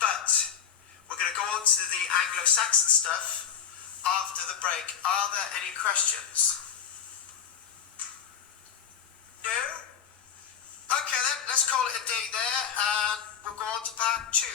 But we're going to go on to the Anglo-Saxon stuff after the break. Are there any questions? No? Okay then, let's call it a day there, and we'll go on to part 2.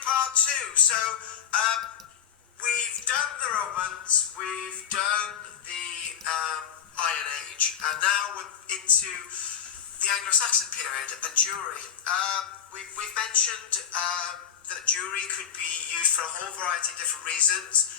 Part 2. So, we've done the Romans, we've done the Iron Age, and now we're into the Anglo-Saxon period and jewellery. We've mentioned that jewellery could be used for a whole variety of different reasons.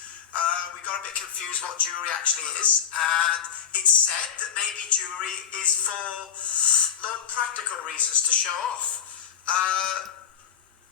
We got a bit confused what jewellery actually is, and it's said that maybe jewellery is for non-practical reasons to show off.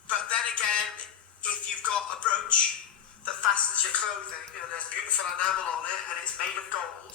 But then again, if you've got a brooch that fastens your clothing, and there's beautiful enamel on it, and it's made of gold,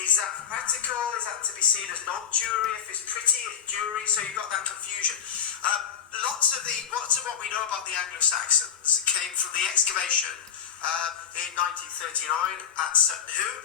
is that practical? Is that to be seen as non-jewellery? If it's pretty, it's jewellery, so you've got that confusion. Lots of what we know about the Anglo-Saxons came from the excavation in 1939 at Sutton Hoo,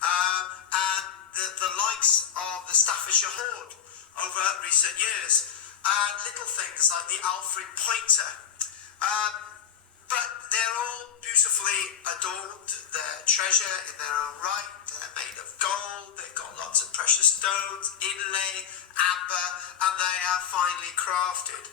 and the likes of the Staffordshire Hoard over recent years, and little things like the Alfred Pointer. But they're all beautifully adorned. They're treasure in their own right. They're made of gold. They've got lots of precious stones, inlay, amber, and they are finely crafted.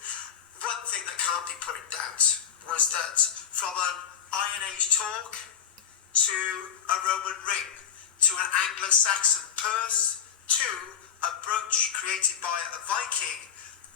One thing that can't be put in doubt was that from an Iron Age torque to a Roman ring to an Anglo-Saxon purse to a brooch created by a Viking,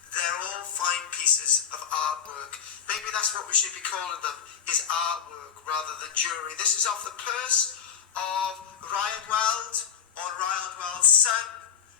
they're all fine pieces of artwork. Maybe that's what we should be calling them, is artwork rather than jewellery. This is off the purse of Raedwald, or Raedwald's son,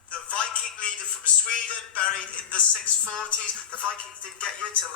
the Viking leader from Sweden, buried in the 640s. The Vikings didn't get here till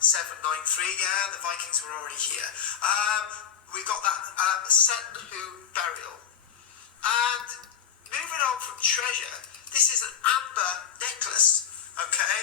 793, yeah, the Vikings were already here. We got that Sutton Hoo burial. And moving on from treasure, this is an amber necklace. Okay,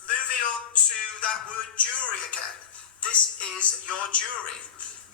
moving on to that word jewellery again. This is your jewellery.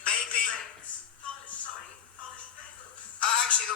Maybe. Polished petals. Actually,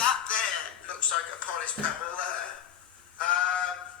that there looks like a polished pebble there.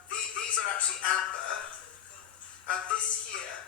These are actually amber, and this here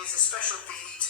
is a special bead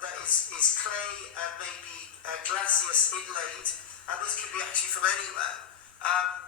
that is clay and maybe glacis inlaid, and this can be actually from anywhere.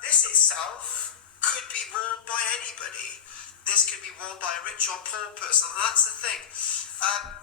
This itself could be worn by anybody. This could be worn by a rich or poor person, and that's the thing.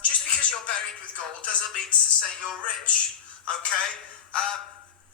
Just because you're buried with gold doesn't mean to say you're rich, okay?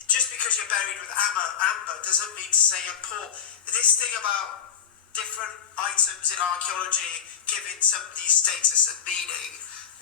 Just because you're buried with amber doesn't mean to say you're poor. This thing about different items in archaeology giving somebody status and meaning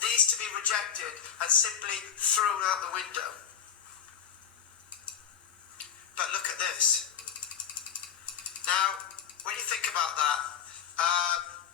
needs to be rejected and simply thrown out the window. But look at this. Now, when you think about that,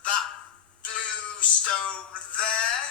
that blue stone there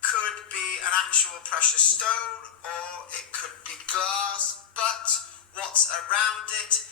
could be an actual precious stone, or it could be glass, but what's around it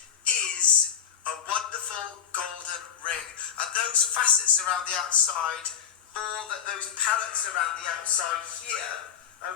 is a wonderful golden ring. And those facets around the outside, more than those pellets around the outside here,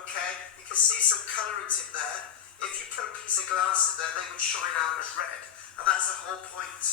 okay, you can see some colourants in there. If you put a piece of glass in there, they would shine out as red. And that's the whole point.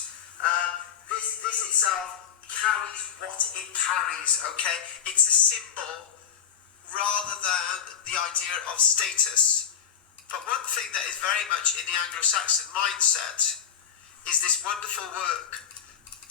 This itself carries what it carries, okay? It's a symbol rather than the idea of status. But one thing that is very much in the Anglo-Saxon mindset is this wonderful work.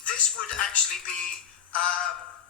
This would actually be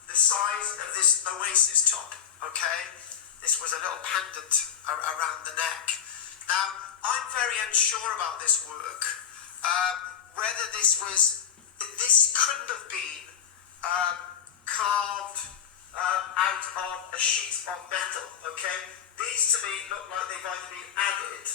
the size of this oasis top, okay? This was a little pendant around the neck. Now, I'm very unsure about this work, whether this couldn't have been carved out of a sheet of metal, okay? These to me look like they've either been added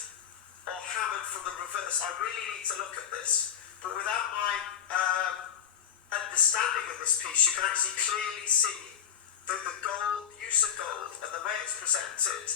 or hammered from the reverse. I really need to look at this, but without my understanding of this piece, you can actually clearly see that the gold, use of gold, and the way it's presented.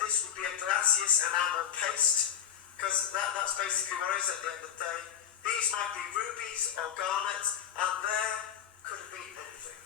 This would be a glacis enamel paste, because that's basically what it is at the end of the day. These might be rubies or garnets, and there could have been anything.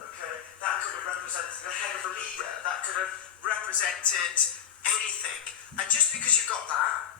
Okay, that could have represented the head of a leader. That could have represented anything. And just because you got that,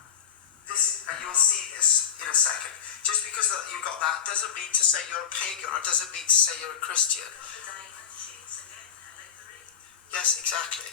and you'll see this in a second, just because you got that doesn't mean to say you're a pagan, or doesn't mean to say you're a Christian. The diamond shapes again, I like the ring. Yes, exactly.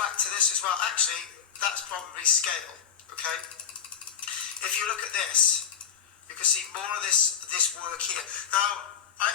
Back to this as well. Actually, that's probably scale, okay? If you look at this, you can see more of this work here. Now, I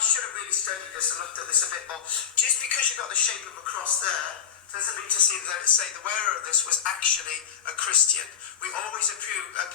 should have really studied this and looked at this a bit more. Just because you got the shape of a cross there, doesn't mean to say the wearer of this was actually a Christian. We always presume that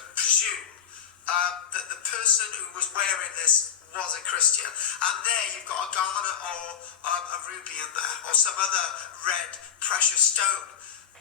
the person who was wearing this was a Christian. And there you've got a garnet or a ruby in there, or some other red precious stone.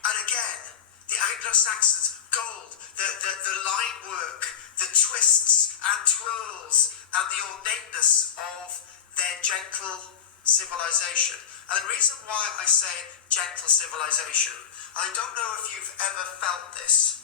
And again, the Anglo-Saxons, gold, the line work, the twists and twirls, and the ornateness of their gentle civilization. And the reason why I say gentle civilization, I don't know if you've ever felt this.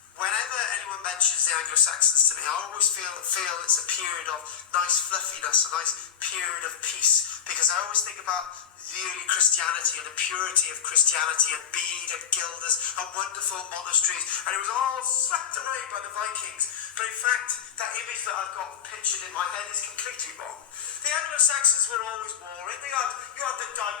Whenever anyone mentions the Anglo-Saxons to me, I always feel it's a period of nice fluffiness, a nice period of peace, because I always think about the early Christianity and the purity of Christianity and bead and guilders and wonderful monasteries, and it was all swept away by the Vikings. But in fact, that image that I've got pictured in my head is completely wrong. The Anglo-Saxons were always warring. You had the Dike,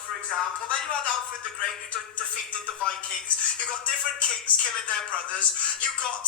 for example, then you had Alfred the Great, who defeated the Vikings. You got different kings killing their brothers. You got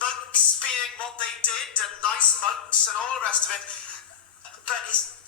monks being what they did, and nice monks and all the rest of it. But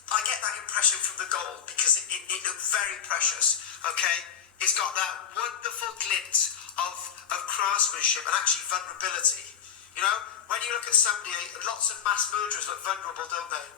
I get that impression from the gold, because it looked very precious, okay? It's got that wonderful glint of craftsmanship and actually vulnerability. You know, when you look at somebody, lots of mass murderers look vulnerable, don't they?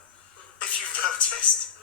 If you've noticed.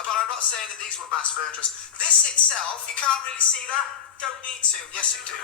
But I'm not saying that these were mass murderers. This itself, you can't really see that. Don't need to. Yes, you do.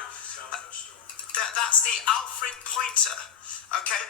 That's the Alfred pointer. Okay.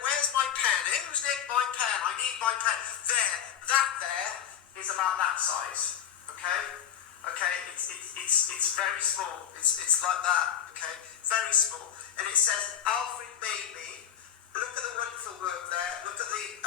Where's my pen? Who's nicked my pen? I need my pen. There. That there is about that size. Okay. Okay. It's very small. It's like that. Okay. Very small. And it says Alfred made me. Look at the wonderful work there. Look at the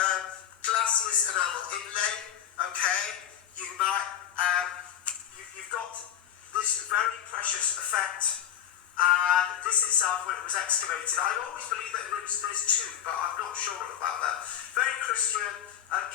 glacis enamel inlay. Okay. You've got this very precious effect. And this itself, when it was excavated, I always believe that there's two, but I'm not sure about that. Very Christian.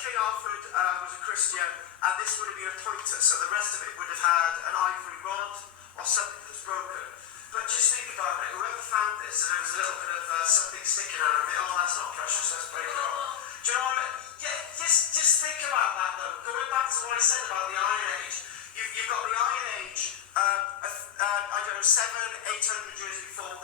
King Alfred was a Christian, and this would have been a pointer, so the rest of it would have had an ivory rod or something that's broken. But just think about it. Whoever found this, and there was a little bit of something sticking out of it, oh, that's not precious, let's break it off. Do you know what I mean? Yeah, just think about that, though. Going back to what I said about the Iron Age, you've got the Iron Age. I don't know, 700-800 years before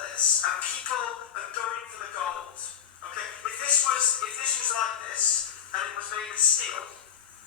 this, and people are going for the gold. Okay, if this was like this, and it was made of steel,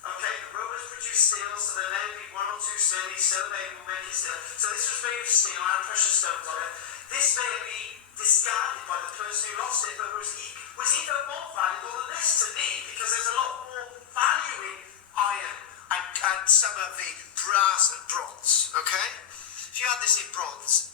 okay, the Romans produced steel, so there may be one or two still maybe will make it steel. So this was made of steel and had precious stones on it. This may have been discarded by the person who lost it, but was even more valuable than this to me, because there's a lot more value in iron and some of the brass and bronze. Okay. If you had this in bronze,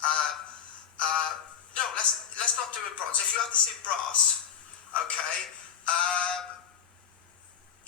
no, let's not do it in bronze. If you had this in brass, okay,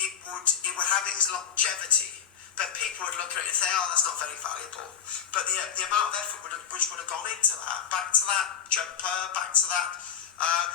it would have its longevity, but people would look at it and say, oh, that's not very valuable. But the amount of effort which would have gone into that, back to that jumper, back to that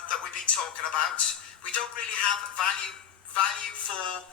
that we've been talking about, we don't really have value for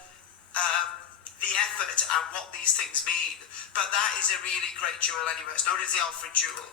the effort and what these things mean. But that is a really great jewel anyway. It's known as the Alfred jewel.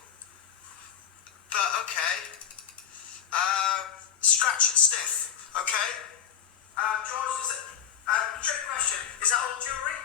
But okay. Scratch and sniff. Okay. George, is it? Trick question. Is that all jewellery?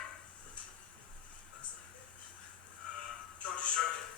George is stroking.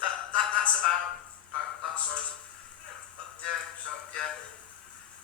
That's about that sort. Yeah. So yeah.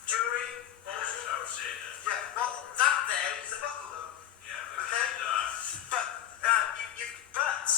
Jewellery. Yeah. Well, that there is a buckle though. Okay. But but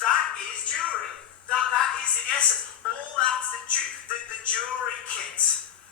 that is jewellery. That is in essence all that's the jewellery kit.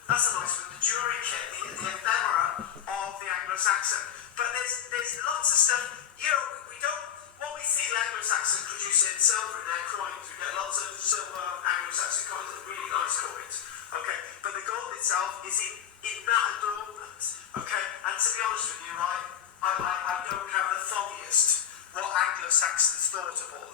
That's a nice one. The jewellery kit, the ephemera of the Anglo-Saxon. But there's lots of stuff. You know, we don't. What we see the Anglo-Saxon producing silver in their coins. We get lots of silver Anglo-Saxon coins that are really nice coins. Okay. But the gold itself is in that adornment. Okay. And to be honest with you, right, I don't have the foggiest what Anglo-Saxons thought of all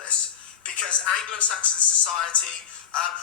this. Because Anglo-Saxon society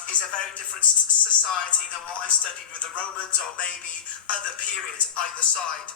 is a very different society than what I studied with the Romans or maybe other periods either side.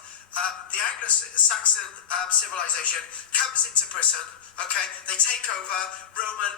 The Anglo-Saxon civilization comes into Britain, okay, they take over Roman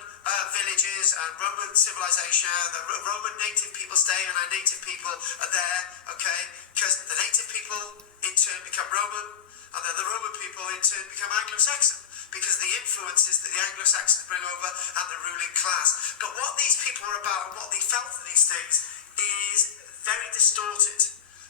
villages and Roman civilization, the Roman native people stay and our native people are there, okay, because the native people in turn become Roman and then the Roman people in turn become Anglo-Saxon, because of the influences that the Anglo-Saxons bring over and the ruling class. But what these people are about and what they felt of these things is very distorted,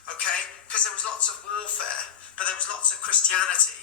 okay? Because there was lots of warfare, but there was lots of Christianity.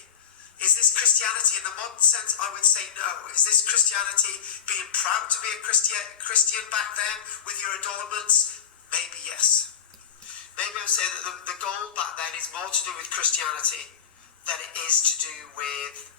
Is this Christianity in the modern sense? I would say no. Is this Christianity being proud to be a Christian back then with your adornments? Maybe yes. Maybe I'll say that the goal back then is more to do with Christianity than it is to do with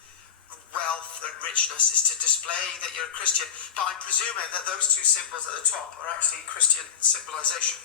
wealth and richness, is to display that you're a Christian. But I'm presuming that those two symbols at the top are actually Christian symbolization.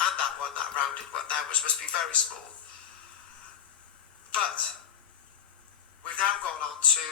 And that one, that rounded one there, which must be very small. But we've now gone on to,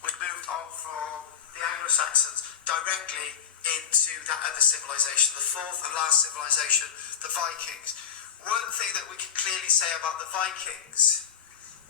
we've moved on from the Anglo-Saxons directly into that other civilization, the fourth and last civilization, the Vikings. One thing that we can clearly say about the Vikings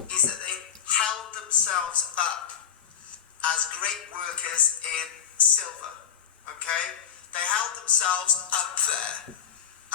is that they held themselves up as great workers in silver, okay? They held themselves up there.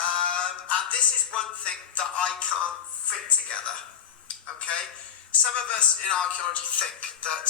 And this is one thing that I can't fit together, okay? Some of us in archaeology think that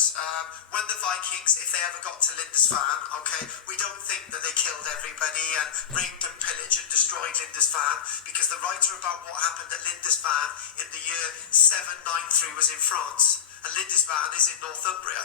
when the Vikings, if they ever got to Lindisfarne, okay, we don't think that they killed everybody and raped and pillaged and destroyed Lindisfarne, because the writer about what happened at Lindisfarne in the year 793 was in France, and Lindisfarne is in Northumbria.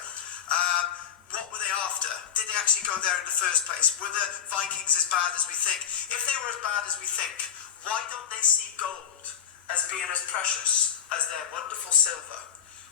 What were they after? Did they actually go there in the first place? Were the Vikings as bad as we think? If they were as bad as we think, why don't they see gold as being as precious as their wonderful silver?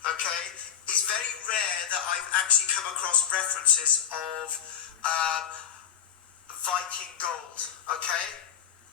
Okay? It's very rare that I've actually come across references of Viking gold. Okay?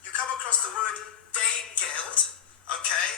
You come across the word Dane gild, okay?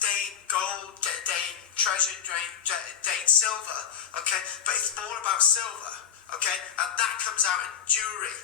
Dane gold, Dane treasure, Dane silver, okay? But it's more about silver, okay? And that comes out in jewellery.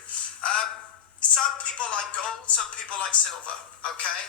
Some people like gold, some people like silver, okay?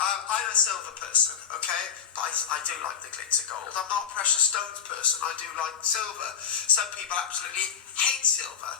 I'm a silver person, okay? But I do like the glitter gold. I'm not a precious stones person. I do like silver. Some people absolutely hate silver.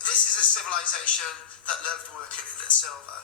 This is a civilization that loved working in the silver.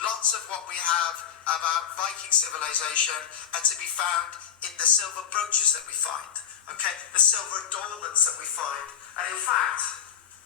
Lots of what we have about Viking civilization are to be found in the silver brooches that we find, okay? The silver adornments that we find. And in fact,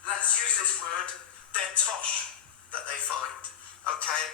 let's use this word, they're tosh that they find, okay?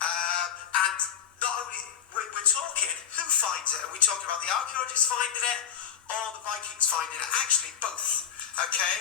And not only, we're talking, who finds it? Are we talking about the archaeologists finding it or the Vikings finding it? Actually, both, okay?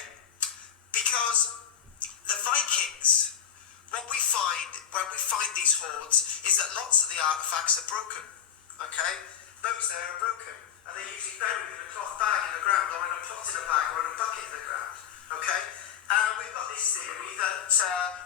Because the Vikings, what we find when we find these hoards is that lots of the artefacts are broken, okay? Those there are broken, and they're usually buried in a cloth bag in the ground, or in a pot in a bag, or in a bucket in the ground, okay? And we've got this theory that,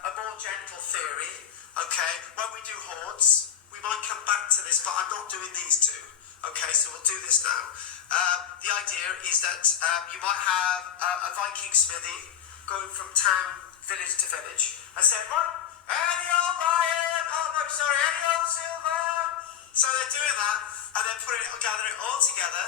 a more gentle theory, okay, when we do hoards, we might come back to this, but I'm not doing these two, okay, so we'll do this now. The idea is that you might have a Viking smithy going from town, village to village, and say, right, any old iron, any old silver. So they're doing that, and they're gathering it all together,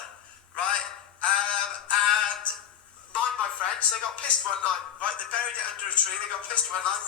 right, and mind my French, so they got pissed one night, right? They buried it under a tree, they got pissed one night,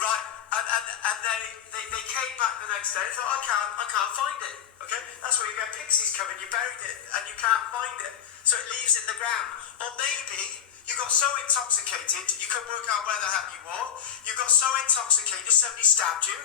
right? And they came back the next day and thought, I can't find it, okay? That's where you get pixies coming, you buried it and you can't find it, so it leaves in the ground. Or maybe you got so intoxicated, you couldn't work out where the hell you were, you got so intoxicated, somebody stabbed you,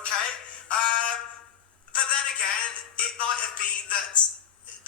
okay? But then again, it might have been that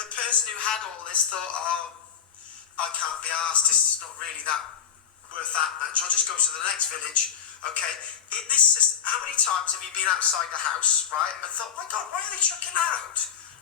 the person who had all this thought, oh, I can't be arsed, this is not really that worth that much, I'll just go to the next village, okay? How many times have you been outside the house, right, and thought, my God, why are they chucking that out,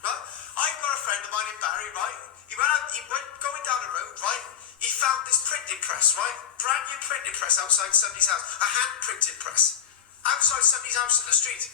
right? I've got a friend of mine in Barry, right, he went going down the road, right, he found this printing press, right, brand new printing press outside somebody's house, a hand printing press, outside somebody's house in the street.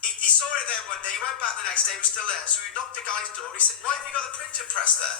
He saw it there one day, he went back the next day, it was still there, so he knocked the guy's door, he said, why have you got the printing press there?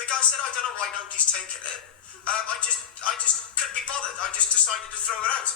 The guy said, I don't know why nobody's taken it, I just couldn't be bothered, I just decided to throw it out.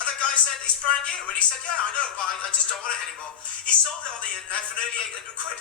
And the guy said, it's brand new, and he said, yeah, I know, but I just don't want it anymore. He sold it on the internet for nearly 800 quid,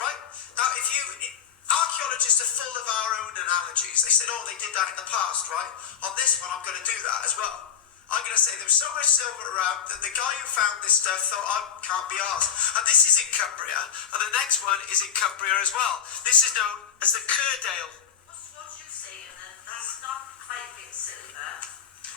right? Now, archaeologists are full of our own analogies, they said, oh, they did that in the past, right? On this one, I'm going to do that as well. I'm going to say there was so much silver around that the guy who found this stuff thought, I can't be arsed. And this is in Cumbria, and the next one is in Cumbria as well. This is known as the Curdale. What you saying then? That's not Viking silver.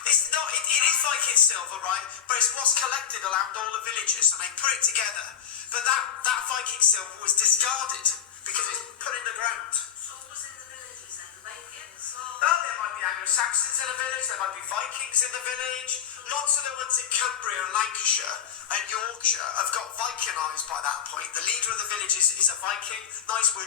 It's not, it is Viking silver, right? But it's what's collected around all the villages, and they put it together. But that Viking silver was discarded because it's put in the ground. So who was in the villages then? The Vikings? Oh, there might be Anglo-Saxons in the village, there might be Vikings in the village. Lots of the ones in Cumbria and Lancashire and Yorkshire have got Vikingised by that point. The leader of the village is a Viking. Nice word,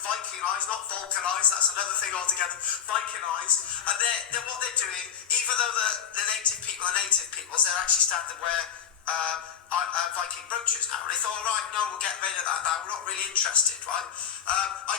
Vikingised, not Vulcanised, that's another thing altogether. Vikingised. And they're what they're doing, even though the native people are native peoples, they're actually starting to wear Viking brooches now. And they thought, all right, no, we'll get rid of that now, we're not really interested, right? I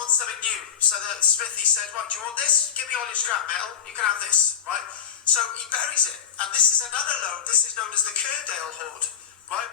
want something new. So the smithy said, right, do you want this? Give me all your scrap metal, you can have this, right? So he buries it, and this is another load, this is known as the Curdale hoard, right?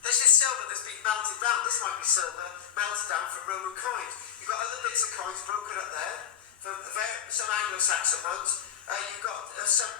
This is silver that's been melted down, this might be silver melted down from Roman coins. You've got other bits of coins broken up there, from some Anglo-Saxon ones. You've got some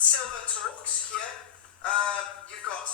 silver torques here, you've got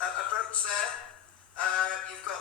a brooch there, you've got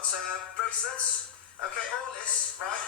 bracelets, okay, all this, right?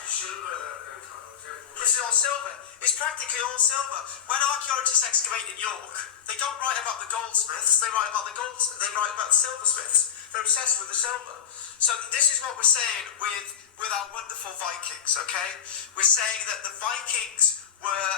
This is all silver. It's practically all silver. When archaeologists excavate in York, they don't write about the goldsmiths, they write about they write about the silversmiths. They're obsessed with the silver. So this is what we're saying with our wonderful Vikings, okay? We're saying that the Vikings were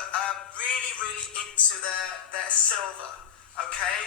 really, really into their silver, okay?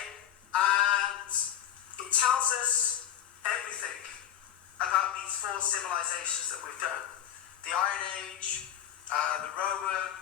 And it tells us everything about these four civilizations that we've done. The Iron Age, the Roman,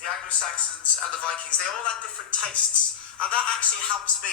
the Anglo-Saxons and the Vikings, they all had different tastes, and that actually helps me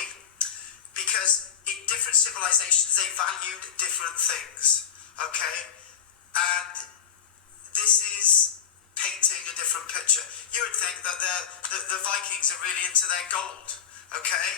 because in different civilizations they valued different things, okay? And this is painting a different picture. You would think that the Vikings are really into their gold, okay?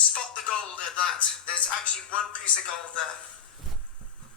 Spot the gold in that. There's actually one piece of gold there,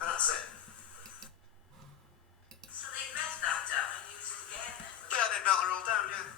and that's it. So they melt that down and use it again then? Yeah, they melt it all down, yeah.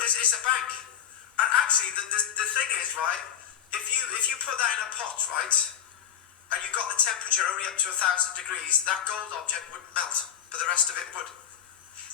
It's a bank. And actually, the thing is, right, if you put that in a pot, right, and you got the temperature only up to 1,000 degrees, that gold object wouldn't melt, but the rest of it would.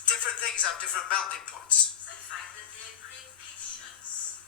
Different things have different melting points. So I find that they're great patience.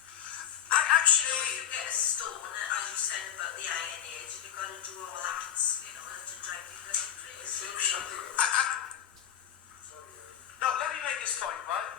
Actually, You get a stone, as you said about the Iron Age, and you've got to do all that, you know, to drive you crazy. no, let me make this point, right?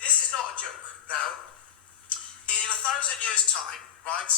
This is not a joke now. In 1,000 years' time, right,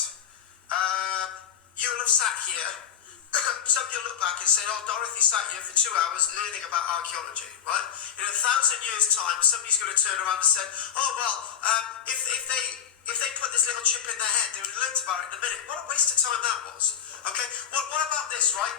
you'll have sat here, somebody will look back and say, oh, Dorothy sat here for 2 hours learning about archaeology, right? In 1,000 years' time, somebody's going to turn around and say, oh, well, if they put this little chip in their head, they would have learnt about it in a minute. What a waste of time that was, okay? What about this, right?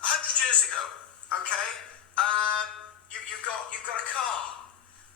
100 years ago, okay, you've got a car,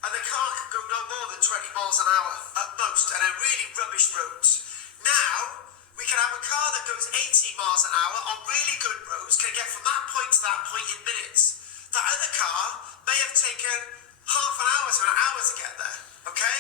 and the car can go no more than 20 miles an hour at most, and they're really rubbish roads. Now, we can have a car that goes 80 miles an hour on really good roads, can get from that point to that point in minutes. That other car may have taken half an hour to an hour to get there, okay?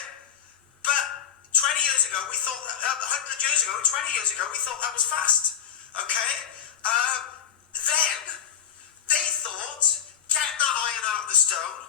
But 20 years ago, we thought, 100 years ago, 20 years ago, we thought that was fast, okay? Then, they thought getting that iron out of the stone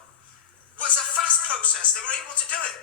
was a fast process. They were able to do it,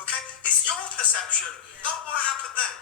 okay? It's your perception, not what happened then.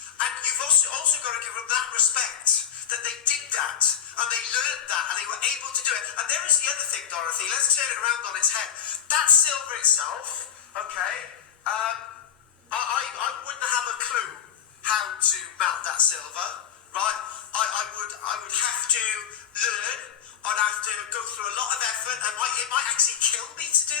And you've also got to give them that respect, that they did that, and they learned that, and they were able to do it. And there is the other thing, Dorothy, let's turn it around on its head. That silver itself, okay, I wouldn't have a clue how to melt that silver, right? I would have to learn, I'd have to go through a lot of effort, and it might actually kill me to do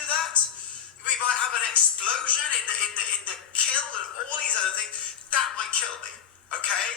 that. We might have an explosion in the kiln and all these other things. That might kill me, okay?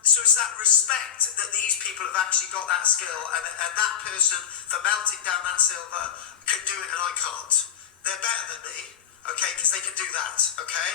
So it's that respect that these people have actually got that skill, and that person for melting down that silver can do it and I can't. They're better than me, okay, because they can do that, okay?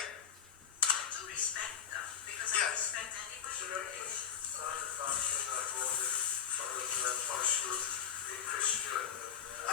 I do respect them, because I respect anybody who is.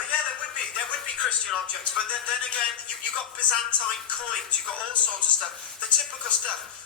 Yeah, there would be Christian objects, but then again, you've got Byzantine coins, you've got all sorts of stuff, the typical stuff.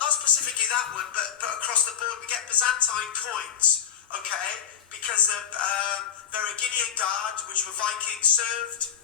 Not specifically that one, but across the board, we get Byzantine coins, okay, because of Varangian Guard, which were Vikings, served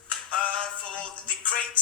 for the great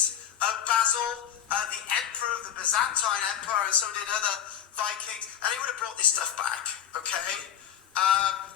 Basil, the emperor of the Byzantine Empire, and so did other Vikings, and they would have brought this stuff back, okay?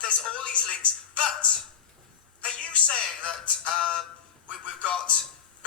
There's all these links, but are you saying that we've got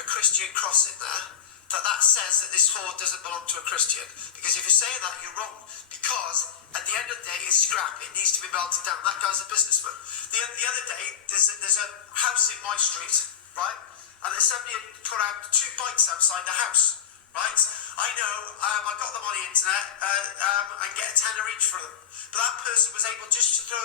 a Christian cross in there, that says that this hoard doesn't belong to a Christian? Because if you're saying that, you're wrong, because at the end of the day, it's scrap, it needs to be melted down. That guy's a businessman. The other day, there's a house in my street, right, and there's somebody who put out 2 bikes outside the house, right? I know, I got them on the internet and get a tenner each for them. But that person was able just to throw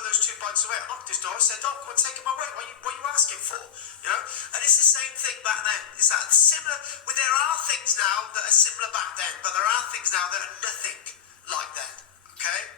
those 2 bikes away. I knocked his door and said, "Doc, come and take them away. What are you asking for?" You know? And it's the same thing back then. It's that similar. Well, there are things now that are similar back then, but there are things now that are nothing like that. Okay?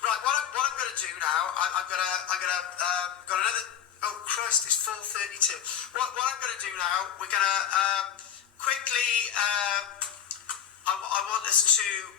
Right. What I'm going to do now, I'm gonna got another. Oh Christ! It's 4:32. What I'm going to do now, we're going to quickly. I want us to.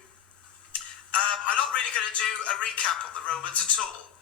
I'm not really going to do a recap on the Romans at all,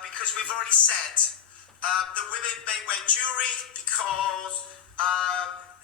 because we've already said that women may wear jewellery because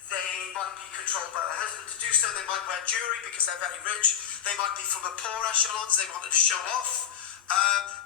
they might be controlled by their husband to do so. They might wear jewellery because they're very rich. They might be from a poor echelons. They wanted to show off.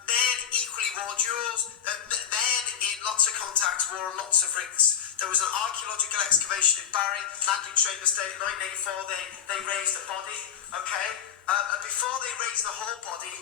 Men equally wore jewels. Men in lots of contacts wore lots of rings. There was an archaeological excavation in Barry, Landing Trade Estate in 1984. They raised a body, okay? And before they raised the whole body,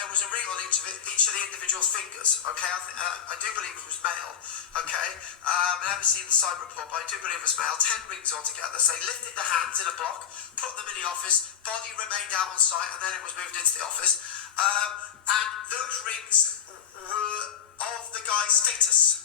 there was a ring on each of the individual's fingers, okay? I do believe it was male, okay? I haven't seen the side report, but I do believe it was male. 10 rings altogether. So they lifted the hands in a block, put them in the office, body remained out on site, and then it was moved into the office. And those rings were of the guy's status.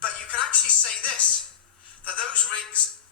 But you can actually say this, that those rings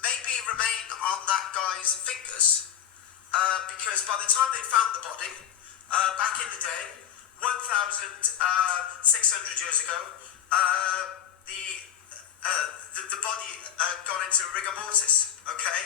maybe remain on that guy's fingers, because by the time they found the body, back in the day, 1,600 years ago, the body got into rigor mortis, okay?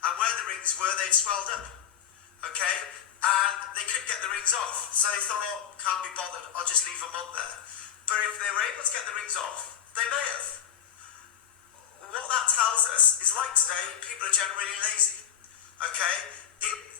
And where the rings were, they'd swelled up, okay? And they couldn't get the rings off, so they thought, oh, can't be bothered, I'll just leave them on there. But if they were able to get the rings off, they may have. What that tells us is, like today, people are generally lazy, okay?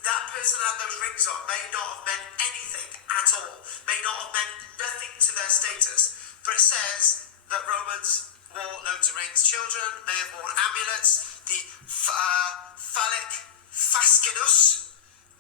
That person had those rings on may not have meant anything at all, may not have meant nothing to their status, but it says that Romans wore loads of rings. Children may have worn amulets, the phallic fascinus,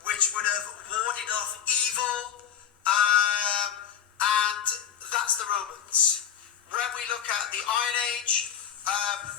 which would have warded off evil, and that's the Romans. When we look at the Iron Age,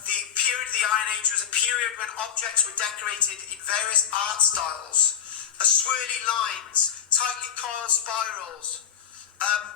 the period of the Iron Age was a period when objects were decorated in various art styles, swirling lines, tightly coiled spirals.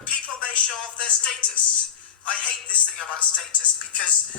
People may show off their status. I hate this thing about status because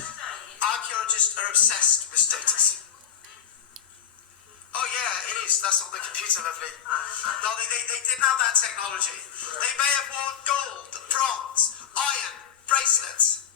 archaeologists are obsessed with status. Oh yeah, it is. That's on the computer, lovely. No, they didn't have that technology. They may have worn gold, bronze, iron, bracelets.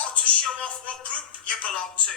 Or to show off what group you belong to.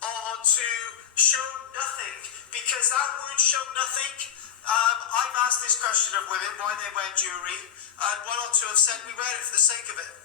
Or to show nothing. Because that word show nothing, I've asked this question of women, why they wear jewellery, and one or two have said we wear it for the sake of it.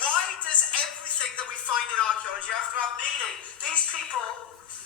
Why does everything that we find in archaeology have to have meaning? These people,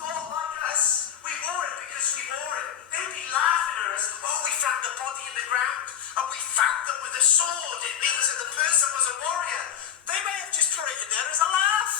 all like us, we wore it because we wore it. They'd be laughing at us, oh, we found the body in the ground, and we found them with a sword. It means that the person was a warrior. They may have just put it in there as a laugh.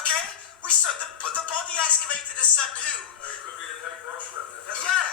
Okay? We saw the body excavated as certain who? It could be the Penny Watchman. Yeah.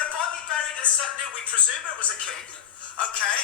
The body buried as certain who, we presume it was a king. Okay?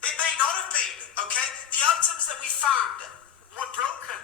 It may not have been, okay? The items that we found were broken.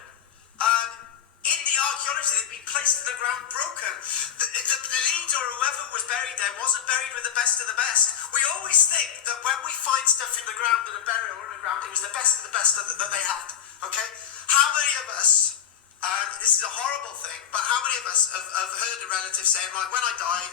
In the archaeology, they'd been placed in the ground broken. The lead or whoever was buried there wasn't buried with the best of the best. We always think that when we find stuff in the ground, in a burial or in the ground, it was the best of the best that they had, okay? How many of us, and this is a horrible thing, but how many of us have heard a relative saying, right, when I die,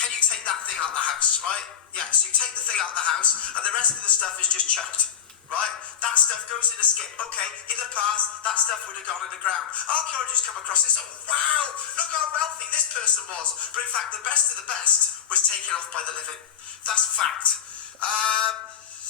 can you take that thing out of the house, right? Yeah, so you take the thing out of the house, and the rest of the stuff is just chucked, right? That stuff goes in a skip. Okay, in the past, that stuff would have gone in the ground. Archaeologists come across this, oh, wow, look how wealthy this person was. But in fact, the best of the best was taken off by the living. That's fact.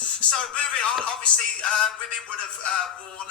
So moving on, obviously women would have worn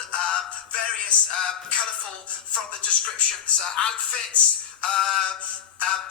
various colourful, from the descriptions, outfits.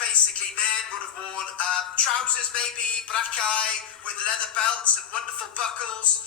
Basically men would have worn trousers maybe, brakai, with leather belts and wonderful buckles.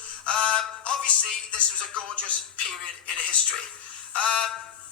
Obviously this was a gorgeous period in history.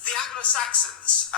The Anglo-Saxons,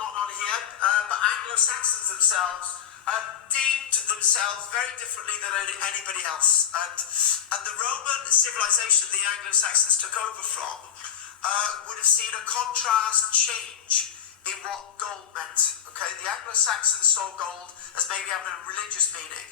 not on here, but Anglo-Saxons themselves deemed themselves very differently than anybody else, and the Roman civilization the Anglo-Saxons took over from would have seen a contrast change in what gold meant. Okay, the Anglo-Saxons saw gold as maybe having a religious meaning,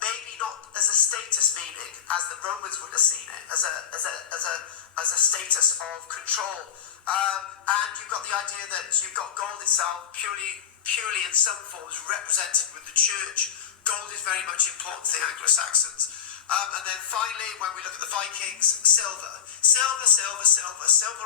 maybe not as a status meaning as the Romans would have seen it, as a status of control. And you've got the idea that you've got gold itself purely in some forms represented with the church. Gold is very much important to the Anglo-Saxons. And then finally, when we look at the Vikings, silver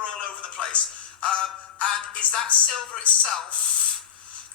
all over the place. And is that silver itself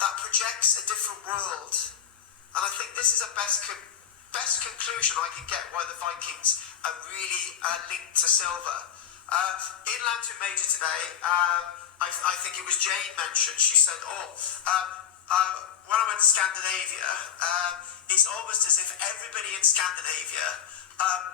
that projects a different world? And I think this is a best conclusion I can get why the Vikings are really linked to silver. In Lantern Major today, I think it was Jane mentioned, she said, when I went to Scandinavia, it's almost as if everybody in Scandinavia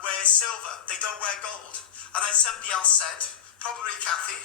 wears silver. They don't wear gold. And then somebody else said, probably Kathy,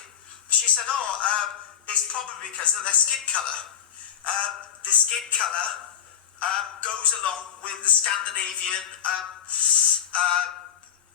she said, it's probably because of their skin colour. The skin colour goes along with the Scandinavian,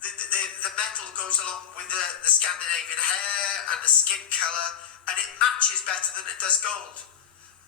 the metal goes along with the Scandinavian hair and the skin colour, and it matches better than it does gold.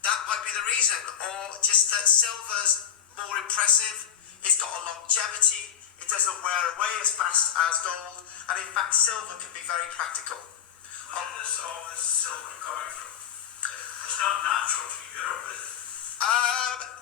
That might be the reason, or just that silver's more impressive, it's got a longevity, it doesn't wear away as fast as gold, and in fact silver can be very practical. Where is all this silver coming from? It's not natural to Europe, is it?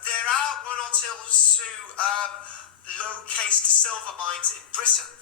There are one or two low-cased silver mines in Britain,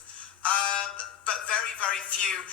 but very, very few.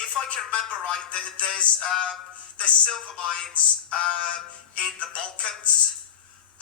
If I can remember right, there's silver mines in the Balkans,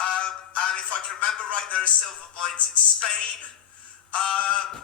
and if I can remember right, there are silver mines in Spain.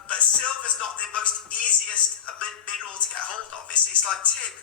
But silver's not the most easiest mineral to get hold of. It's like tin.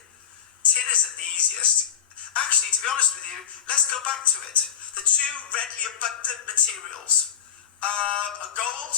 Tin isn't the easiest. Actually, to be honest with you, let's go back to it. The two readily abundant materials are gold,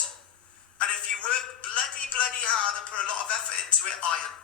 and if you work bloody hard and put a lot of effort into it, iron.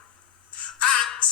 And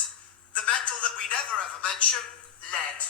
the metal that we never ever mention, lead.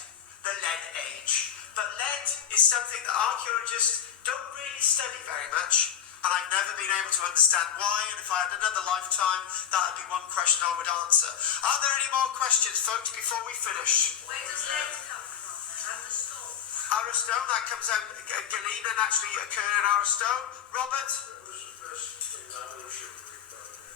The lead age. But lead is something that archaeologists don't really study very much. And I've never been able to understand why, and if I had another lifetime, that would be one question I would answer. Are there any more questions, folks, before we finish? Where does lead come from? Arrowstone. Arrowstone, that comes out, galena naturally occur in Arrowstone. Robert? It was the first thing that ocean we found in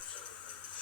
700.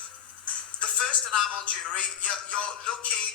first enamel jewellery, you're looking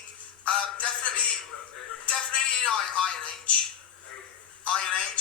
definitely in Iron Age,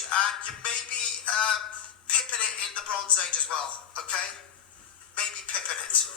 and you may be pipping it in the Bronze Age as well. Okay, maybe pipping it.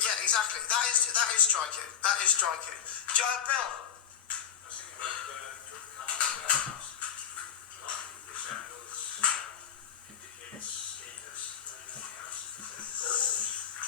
Yeah, exactly. That is striking. That is striking. Bill.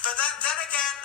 But then again,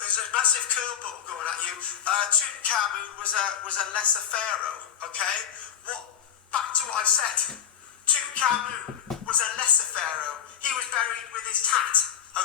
there's a massive curveball going at you. Tutankhamun was a lesser pharaoh. Okay, back to what I said. Tutankhamun was a lesser pharaoh. He was buried with his tat.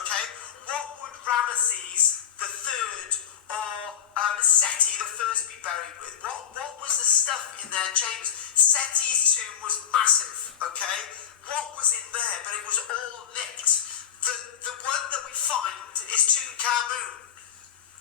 Okay, what would Ramesses III or Seti the First be buried with? What was the stuff in their chambers? Seti's tomb was massive. Okay, what was in there? But it was all nicked. The one that we find is Tutankhamun,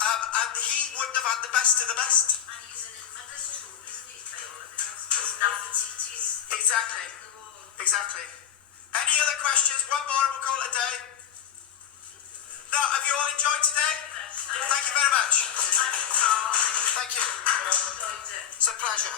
and he wouldn't have had the best of the best. And he's an infamous tomb, isn't he, Viola? Because Nefertiti's... Exactly. Any other questions? One more and we'll call it a day. No, have you all enjoyed today? Thank you very much. Thank you. It's a pleasure.